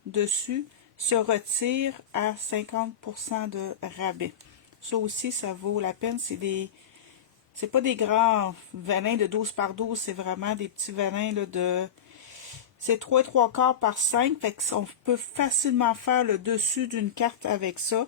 dessus se retirent à 50% de rabais. Ça aussi, ça vaut la peine. C'est pas des grands vélins de 12 par 12, c'est vraiment des petits vélins là, de... C'est 3 3/4 par 5, fait qu'on peut facilement faire le dessus d'une carte avec ça.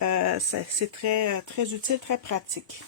C'est très utile, très pratique.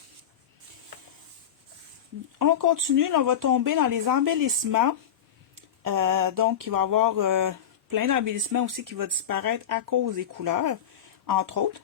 On continue, là, on va tomber dans les embellissements. Donc, il va y avoir plein d'embellissements aussi qui vont disparaître à cause des couleurs, entre autres.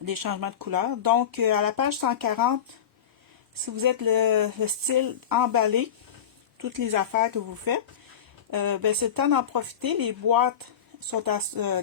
Des changements de couleurs. Donc, à la page 140, si vous êtes le style emballé, toutes les affaires que vous faites, ben, c'est le temps d'en profiter. Les boîtes sont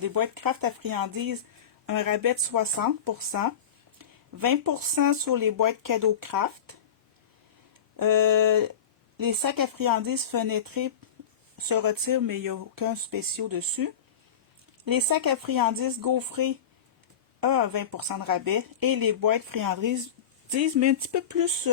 les boîtes craft à friandises, un rabais de 60%, 20% sur les boîtes cadeaux craft. Les sacs à friandises fenêtrés se retirent, mais il n'y a aucun spécial dessus. Les sacs à friandises gaufrés à 20% de rabais. Et les boîtes friandises, mais un petit peu plus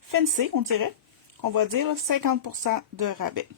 fancy, on dirait. On va dire 50% de rabais.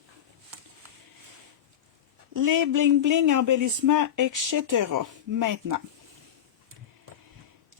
Les bling-bling, embellissements, etc. Maintenant,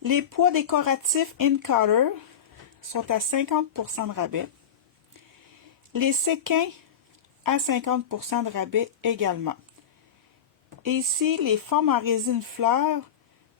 les pois décoratifs in color sont à 50% de rabais. Les séquins à 50% de rabais également. Et ici, les formes en résine fleur,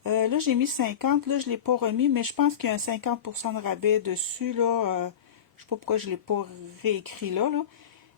là j'ai mis 50, là je ne l'ai pas remis, mais je pense qu'il y a un 50% de rabais dessus, là. Je ne sais pas pourquoi je ne l'ai pas réécrit là.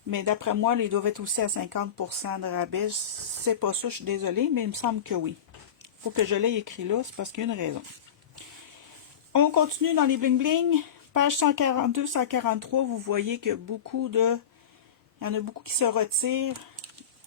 Mais d'après moi, ils doivent être aussi à 50% de rabais. C'est pas ça, je suis désolée, mais il me semble que oui. Il faut que je l'aie écrit là, c'est parce qu'il y a une raison. On continue dans les bling-bling. Page 142-143, vous voyez que il y en a beaucoup qui se retirent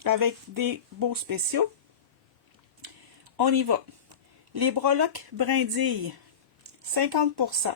avec des beaux spéciaux. On y va. Les breloques brindilles, 50%.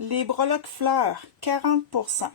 Les breloques fleurs, 40%.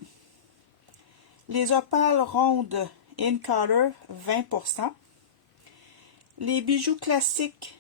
Les opales rondes in color, 20%. Les bijoux classiques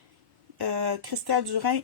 cristal du Rhin,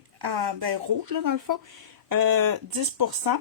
rouge là, dans le fond, 10%.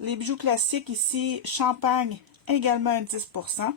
Les bijoux classiques ici, champagne, également un 10%.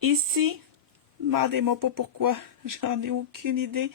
Ici, demandez-moi pas pourquoi, j'en ai aucune idée.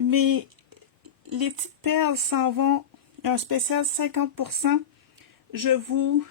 Mais les petites perles s'en vont, un spécial 50%. Je vous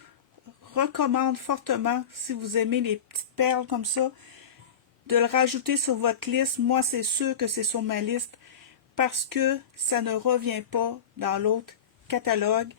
recommande fortement, si vous aimez les petites perles comme ça, de le rajouter sur votre liste. Moi, c'est sûr que c'est sur ma liste parce que ça ne revient pas dans l'autre catalogue.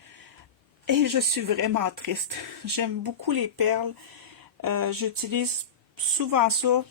Et je suis vraiment triste. J'aime beaucoup les perles. J'utilise souvent ça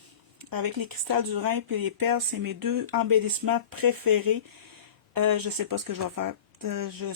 avec les cristals du Rhin et les perles. C'est mes deux embellissements préférés. Je sais pas ce que je vais faire. Je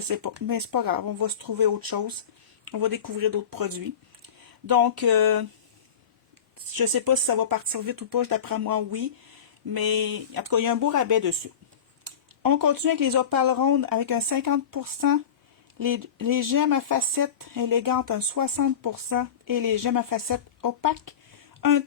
sais pas. Mais c'est pas grave. On va se trouver autre chose. On va découvrir d'autres produits. Donc, je sais pas si ça va partir vite ou pas. D'après moi, oui. Mais, en tout cas, il y a un beau rabais dessus. On continue avec les opales rondes avec un 50%. Les gemmes à facettes élégantes, un 60%. Et les gemmes à facettes opaques, un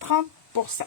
30%.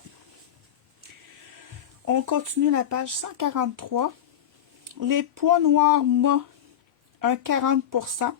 On continue la page 143. Les pois noirs mat, un 40%.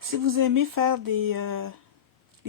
Si vous aimez faire des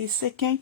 séquins,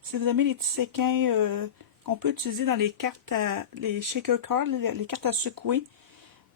si vous aimez les petits séquins qu'on peut utiliser dans les cartes, les shaker cards, les cartes à secouer,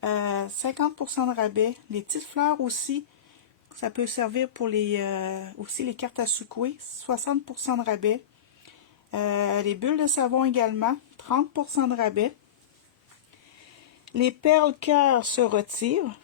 50% de rabais. Les petites fleurs aussi, ça peut servir pour aussi les cartes à secouer, 60% de rabais. Les bulles de savon également, 30% de rabais. Les perles cœur se retirent.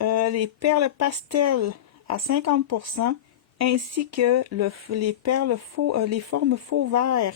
Les perles pastel à 50%, ainsi que les perles les formes faux vert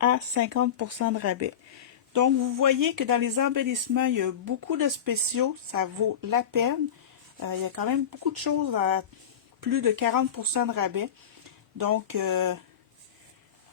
à 50% de rabais. Donc, vous voyez que dans les embellissements, il y a beaucoup de spéciaux. Ça vaut la peine. Il y a quand même beaucoup de choses à plus de 40% de rabais. Donc,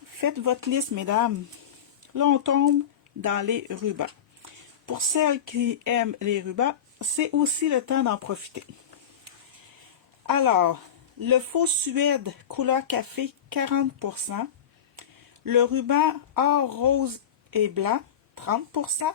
faites votre liste, mesdames. Là, on tombe dans les rubans. Pour celles qui aiment les rubans, c'est aussi le temps d'en profiter. Alors, le faux suède couleur café, 40%. Le ruban or, rose et blanc, 30%.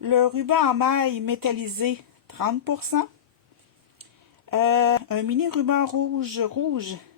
Le ruban en maille métallisé, 30%. Un mini ruban rouge,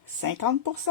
50%.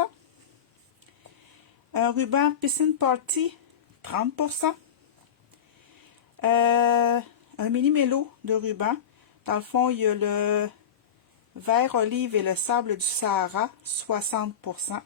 Un ruban piscine party, 30%. Un mini mélo de ruban. Dans le fond, il y a le vert olive et le sable du Sahara, 60%.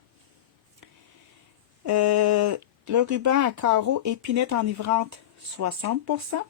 Le ruban à carreaux épinette enivrante, 60%.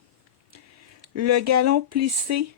Le galon plissé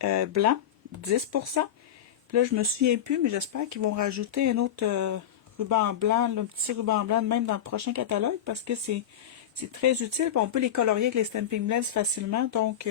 blanc, 10%. Puis là, je me souviens plus, mais j'espère qu'ils vont rajouter un autre ruban blanc, un petit ruban blanc, même dans le prochain catalogue, parce que c'est très utile. Puis on peut les colorier avec les Stampin' Blends facilement. Donc,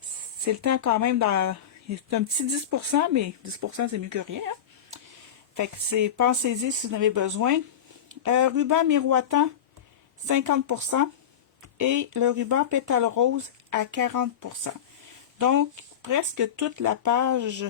c'est le temps quand même dans... C'est un petit 10%, mais 10% c'est mieux que rien. Hein? Fait que pensez-y si vous en avez besoin. Ruban miroitant, 50%. Et le ruban pétale rose à 40%. Donc, presque toute la page,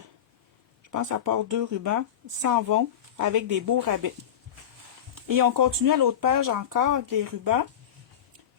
je pense à part 2 rubans, s'en vont avec des beaux rabais. Et on continue à l'autre page encore avec les rubans.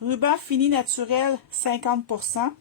Ruban fini naturel, 50%.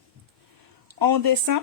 On descend.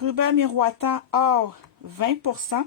Ruban miroitant or, 20%.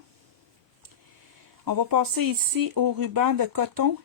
On va passer ici au ruban de coton,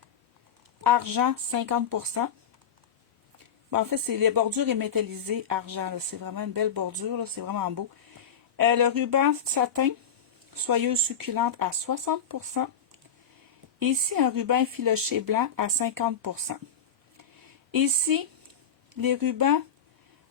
argent, 50%. Bon, en fait, c'est les bordures et métallisées argent. C'est vraiment une belle bordure. C'est vraiment beau. Le ruban satin, soyeuse succulente à 60%. Ici, un ruban effiloché blanc à 50%. Ici, les rubans,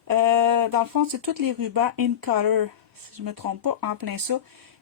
dans le fond, c'est tous les rubans in color, si je ne me trompe pas, en plein ça.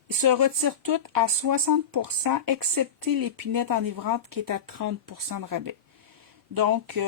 Ils se retirent tous à 60%, excepté l'épinette enivrante qui est à 30% de rabais. Donc,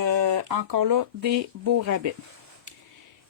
encore là, des beaux rabais.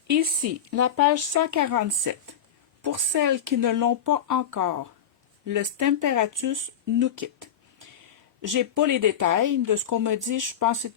Ici, la page 147. Pour celles qui ne l'ont pas encore, le Stamparatus nous quitte. J'ai pas les détails de ce qu'on me dit. Je pense que c'est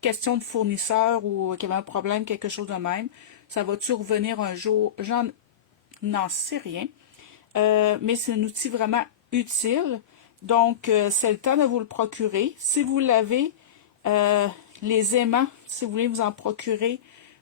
question de fournisseur ou qu'il y avait un problème, quelque chose de même. Ça va-tu revenir un jour? J'en n'en sais rien. Mais c'est un outil vraiment utile. Donc, c'est le temps de vous le procurer. Si vous l'avez, les aimants, si vous voulez vous en procurer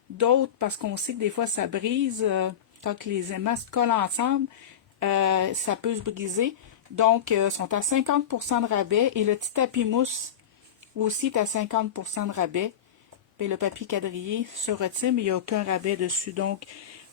d'autres, parce qu'on sait que des fois ça brise, quand les aimants se collent ensemble, ça peut se briser. Donc, sont à 50% de rabais. Et le petit tapis mousse aussi est à 50% de rabais. Et le papier quadrillé se retire, mais il n'y a aucun rabais dessus. Donc,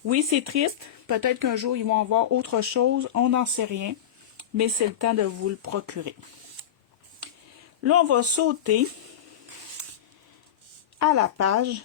oui, c'est triste. Peut-être qu'un jour, ils vont avoir autre chose. On n'en sait rien. Mais c'est le temps de vous le procurer. Là, on va sauter à la page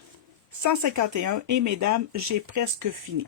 151. Et mesdames, j'ai presque fini.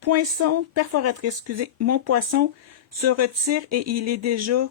Poinçon, perforatrice, excusez, mon poisson se retire et il est déjà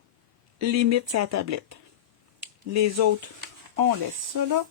limite sa tablette. Les autres, on laisse ça là.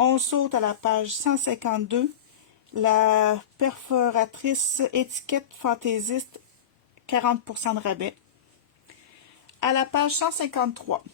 On saute à la page 152. La perforatrice étiquette fantaisiste, 40% de rabais. À la page 153.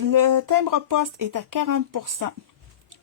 Le timbre-poste est à 40%.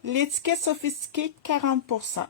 L'étiquette sophistiquée, 40%.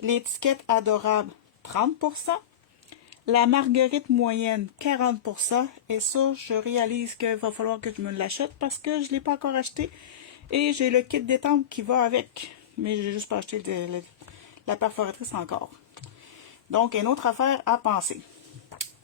L'étiquette adorable, 30%. La marguerite moyenne, 40%. Et ça, je réalise qu'il va falloir que je me l'achète parce que je ne l'ai pas encore acheté. Et j'ai le kit d'étampe qui va avec. Mais je n'ai juste pas acheté la perforatrice encore. Donc, une autre affaire à penser.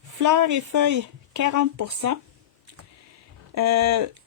Fleurs et feuilles, 40%.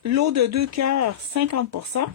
L'eau de 2 cœurs, 50%.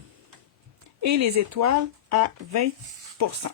Et les étoiles à 20%.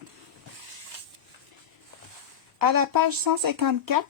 À la page 154,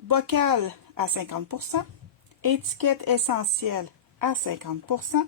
bocal à 50%, étiquette essentielle à 50%.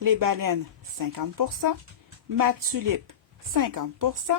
Les baleines, 50%. Ma tulipe, 50%.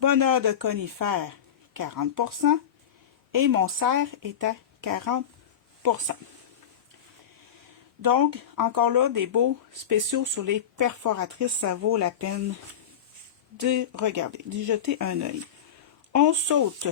Bonheur de conifères, 40%. Et mon cerf est à 40%. Donc, encore là, des beaux spéciaux sur les perforatrices. Ça vaut la peine de regarder, d'y jeter un œil. On saute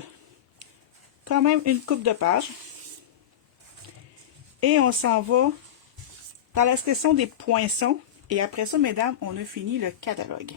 quand même une coupe de pages. Et on s'en va dans la section des poinçons. Et après ça, mesdames, on a fini le catalogue.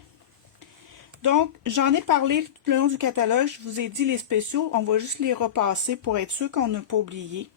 Donc, j'en ai parlé tout le long du catalogue. Je vous ai dit les spéciaux. On va juste les repasser pour être sûr qu'on n'a pas oublié.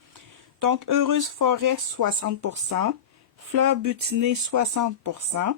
Donc, Heureuse Forêt, 60%. Fleurs butinées, 60%.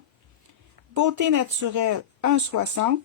Beauté naturelle, un 60%.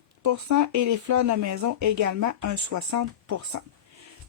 Et les fleurs de la maison, également un 60%.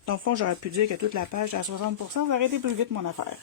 Dans le fond, j'aurais pu dire que toute la page est à 60%. Ça aurait été plus vite mon affaire.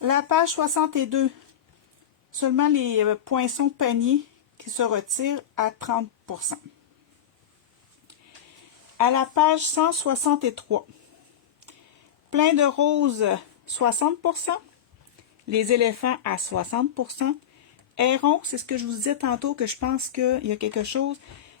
La page 62, seulement les poinçons paniers qui se retirent à 30%. À la page 163, plein de roses, 60%. Les éléphants à 60%. Héron, c'est ce que je vous disais tantôt que je pense qu'il y a quelque chose.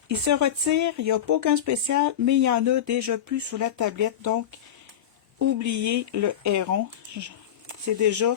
Il se retire, il n'y a pas aucun spécial, mais il y en a déjà plus sur la tablette. Donc, oubliez le héron. C'est déjà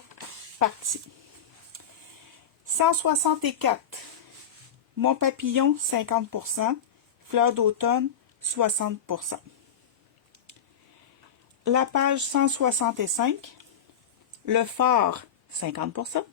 parti. 164. Mon papillon, 50%. Fleur d'automne, 60%. La page 165. Le phare, 50%.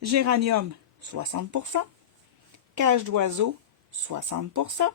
Géranium, 60%. Cage d'oiseau, 60%.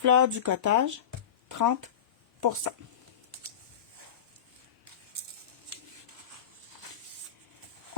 Fleur du cottage, 30%.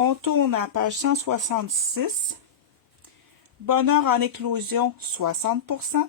On tourne à la page 166. Bonheur en éclosion, 60%.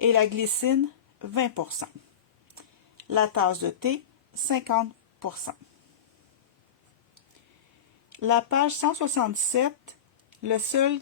Et la glycine, 20%. La tasse de thé, 50%. La page 167, le seul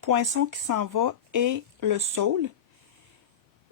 poinçon qui s'en va est le saule.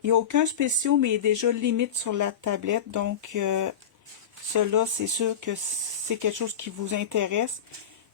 Il n'y a aucun spécial, mais il est déjà limite sur la tablette. Donc, cela, c'est sûr que c'est quelque chose qui vous intéresse.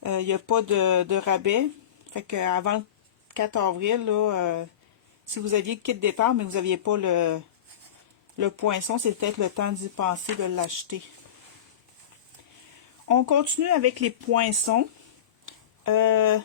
Il n'y a pas de rabais. Fait qu'avant le 4 avril, là, si vous aviez le kit départ, mais vous n'aviez pas le poinçon, c'est peut-être le temps d'y penser, de l'acheter. On continue avec les poinçons. Pas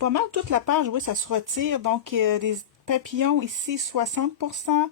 mal toute la page, oui, ça se retire. Donc, les papillons ici, 60%.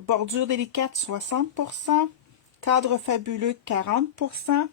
Bordure délicate, 60%. Cadre fabuleux, 40%.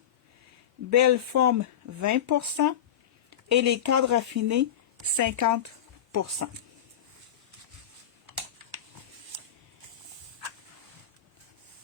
Belle forme, 20%. Et les cadres affinés, 50%.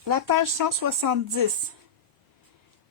La page 170.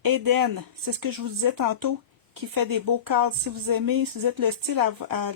Eden, c'est ce que je vous disais tantôt, qui fait des beaux cadres. Si vous aimez, si vous êtes le style à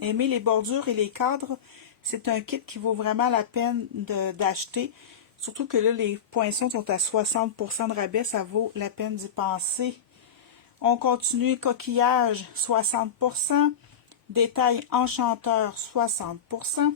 aimer les bordures et les cadres, c'est un kit qui vaut vraiment la peine d'acheter. Surtout que là, les poinçons sont à 60% de rabais, ça vaut la peine d'y penser. On continue, coquillage, 60%. Détail enchanteur, 60%.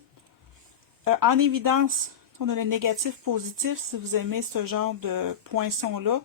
En évidence, on a le négatif positif. Si vous aimez ce genre de poinçon-là,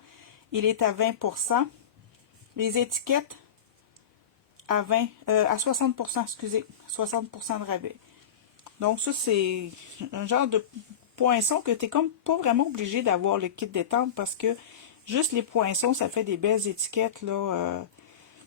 il est à 20%. Les étiquettes à 60%, excusez, 60% de rabais. Donc ça, c'est un genre de poinçon que tu n'es comme pas vraiment obligé d'avoir le kit détente parce que juste les poinçons, ça fait des belles étiquettes là,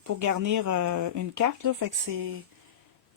pour garnir une carte. Là, fait que c'est...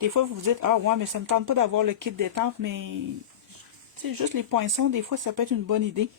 Des fois, vous vous dites, ah ouais, mais ça ne me tente pas d'avoir le kit détente, mais c'est juste les poinçons, des fois, ça peut être une bonne idée.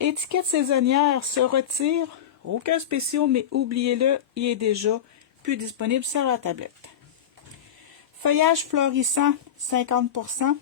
Étiquette saisonnière se retire. Aucun spécial, mais oubliez-le, il est déjà plus disponible sur la tablette. Feuillage florissant, 50%.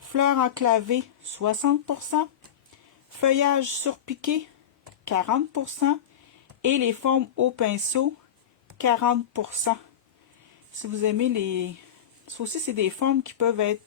Fleurs enclavées, 60%. Feuillage surpiqué, 40%. Et les formes au pinceau, 40%. Si vous aimez les... Ça aussi, c'est des formes qui peuvent être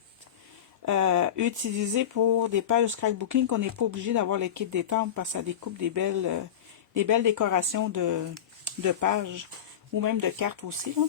utilisées pour des pages de scrapbooking qu'on n'est pas obligé d'avoir le kit détente parce que ça découpe des belles décorations de pages ou même de cartes aussi. Là.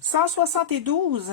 172,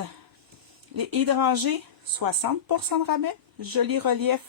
les hydrangées, 60% de rabais. Joli relief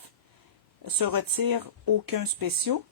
se retire, aucun spéciaux.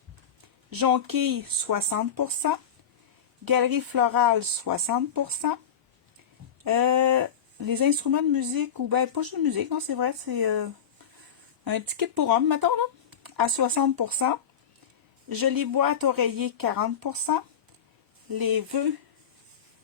Jonquille, 60%. Galerie florale, 60%. Les instruments de musique, ou ben pas juste de musique, non, c'est vrai, c'est un petit kit pour homme, mettons, là, à 60%. Jolie boîte oreiller, 40%. Les vœux,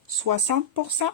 60%.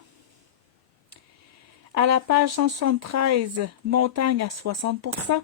À la page 173, montagne à 60%.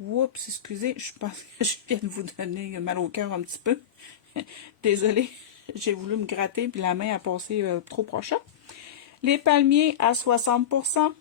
Oups, excusez, je pense que je viens de vous donner mal au cœur un petit peu. Désolée, j'ai voulu me gratter puis la main a passé trop proche. Les palmiers à 60%.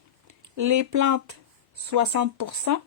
Les plantes, 60%.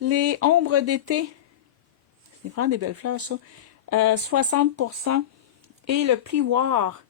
Les ombres d'été, c'est vraiment des belles fleurs ça, 60%. Et le plioir,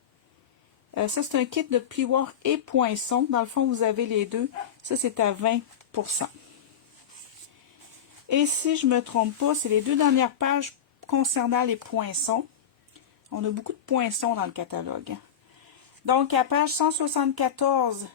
ça c'est un kit de plioir et poinçon. Dans le fond, vous avez les deux. Ça, c'est à 20%. Et si je ne me trompe pas, c'est les deux dernières pages concernant les poinçons. On a beaucoup de poinçons dans le catalogue. Donc, à page 174,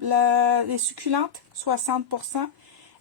les succulentes, 60%.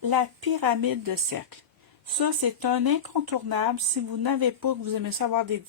La pyramide de cercle. Ça, c'est un incontournable. Si vous n'avez pas, que vous aimez savoir des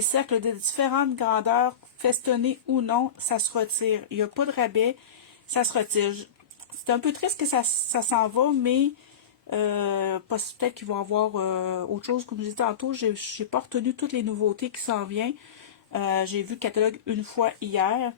cercles de différentes grandeurs, festonnés ou non, ça se retire. Il n'y a pas de rabais, ça se retire. C'est un peu triste que ça s'en va, mais peut-être qu'ils vont avoir autre chose. Comme je disais tantôt, je n'ai pas retenu toutes les nouveautés qui s'en viennent. J'ai vu le catalogue une fois hier.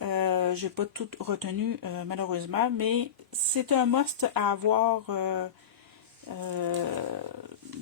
J'ai pas tout retenu malheureusement, mais c'est un must à avoir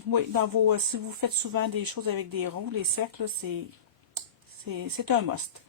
oui, dans vos. Si vous faites souvent des choses avec des ronds, les cercles, c'est un must.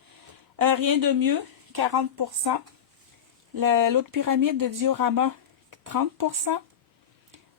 Rien de mieux, 40%. L'autre pyramide de diorama, 30%.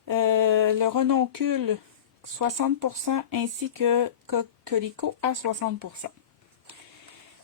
Le renoncule, 60%, ainsi que coquelicot à 60%.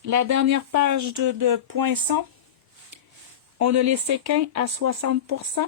La dernière page de poinçons, on a les séquins à 60%.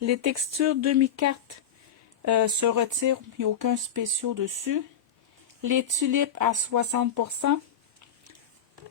Les textures demi-cartes se retirent, il n'y a aucun spéciaux dessus. Les tulipes à 60%.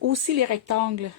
Aussi les rectangles.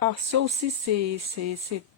Alors ça aussi, c'est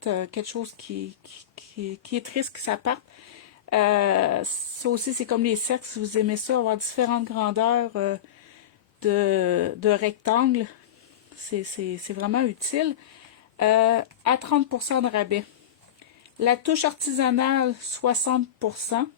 quelque chose qui est triste que ça parte. Ça aussi, c'est comme les cercles, si vous aimez ça, avoir différentes grandeurs de rectangles, c'est vraiment utile. À 30% de rabais. La touche artisanale, 60%.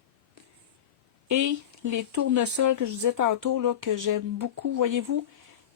Et les tournesols que je vous disais tantôt, là, que j'aime beaucoup, voyez-vous,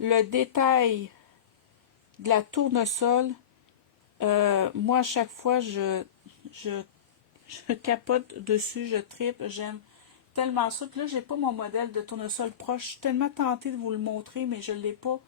le détail de la tournesol, moi, à chaque fois, je capote dessus, je tripe, j'aime tellement ça. Puis là, j'ai pas mon modèle de tournesol proche. Je suis tellement tentée de vous le montrer, mais je ne l'ai pas.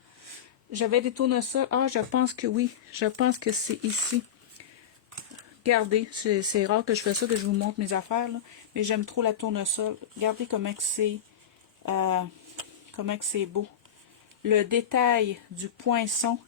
J'avais des tournesols. Ah, je pense que oui. Je pense que c'est ici. Regardez, c'est rare que je fais ça, que je vous montre mes affaires, là. Mais j'aime trop la tournesol. Regardez comment c'est beau. Le détail du poinçon,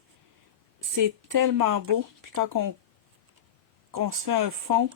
c'est tellement beau. Puis quand on se fait un fond,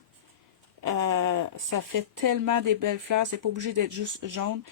ça fait tellement des belles fleurs. C'est pas obligé d'être juste jaune.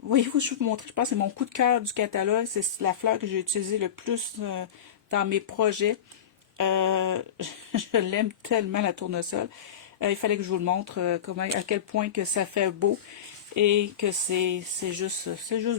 Voyez-vous, je vais vous montrer, je pense que c'est mon coup de cœur du catalogue. C'est la fleur que j'ai utilisée le plus dans mes projets. Je l'aime tellement, la tournesol. Il fallait que je vous le montre à quel point que ça fait beau et que c'est juste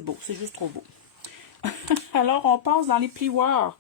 beau, c'est juste trop beau. Alors, on passe dans les plioirs.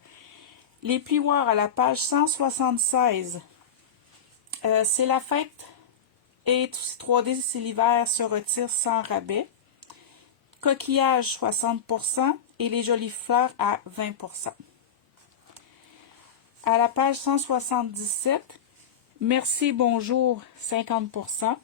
Les plioirs à la page 176. C'est la fête et tout 3D, c'est l'hiver, se retire sans rabais. Coquillage, 60% et les jolies fleurs à 20%. À la page 177, merci, bonjour, 50%.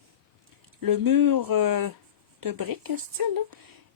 Le mur de briques, style, là,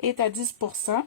est à 10%.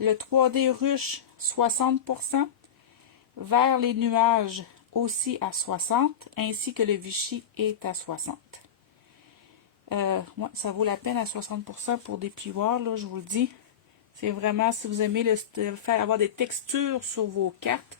Le 3D ruche, 60%. Vers les nuages, aussi à 60%, ainsi que le Vichy est à 60%. Ouais, ça vaut la peine à 60% pour des plioirs, là, je vous le dis. C'est vraiment, si vous aimez faire avoir des textures sur vos cartes,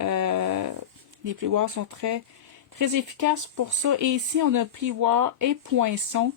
les plioirs sont très, très efficaces pour ça. Et ici, on a plioir et poinçon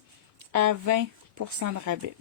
à 20% de rabais.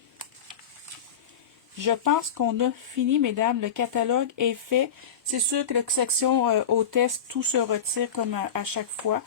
Je pense qu'on a fini, mesdames. Le catalogue est fait. C'est sûr que la section hôtesse, tout se retire comme à chaque fois.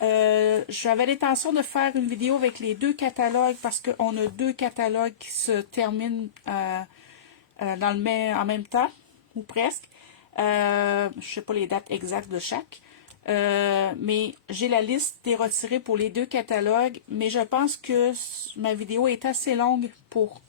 J'avais l'intention de faire une vidéo avec les deux catalogues parce qu'on a deux catalogues qui se terminent en même temps, ou presque. Je ne sais pas les dates exactes de chaque. Mais j'ai la liste des retirés pour les deux catalogues, mais je pense que ma vidéo est assez longue pour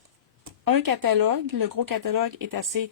un catalogue. Le gros catalogue est assez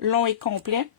long et complet.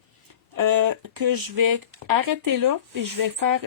Que je vais arrêter là et je vais faire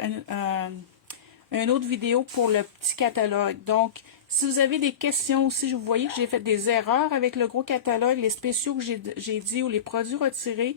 une autre vidéo pour le petit catalogue. Donc, si vous avez des questions ou si vous voyez que j'ai fait des erreurs avec le gros catalogue, les spéciaux que j'ai dit ou les produits retirés,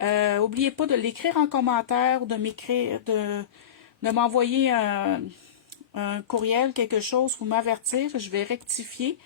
n'oubliez pas de l'écrire en commentaire ou de m'écrire, de m'envoyer un courriel, quelque chose, pour m'avertir. Je vais rectifier.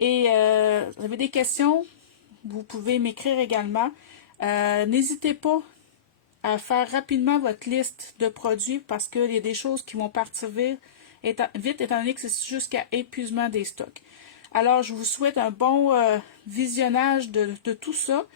Et vous avez des questions, vous pouvez m'écrire également. N'hésitez pas à faire rapidement votre liste de produits parce qu'il y a des choses qui vont partir vite étant donné que c'est jusqu'à épuisement des stocks. Alors, je vous souhaite un bon visionnage de tout ça.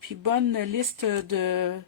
Puis bonne liste de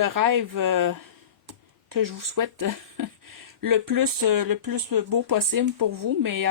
rêves que je vous souhaite le plus beau possible pour vous, mais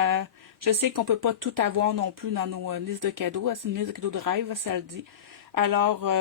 je sais qu'on ne peut pas tout avoir non plus dans nos listes de cadeaux. C'est une liste de cadeaux de rêve, ça le dit. Alors,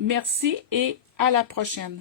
merci et à la prochaine.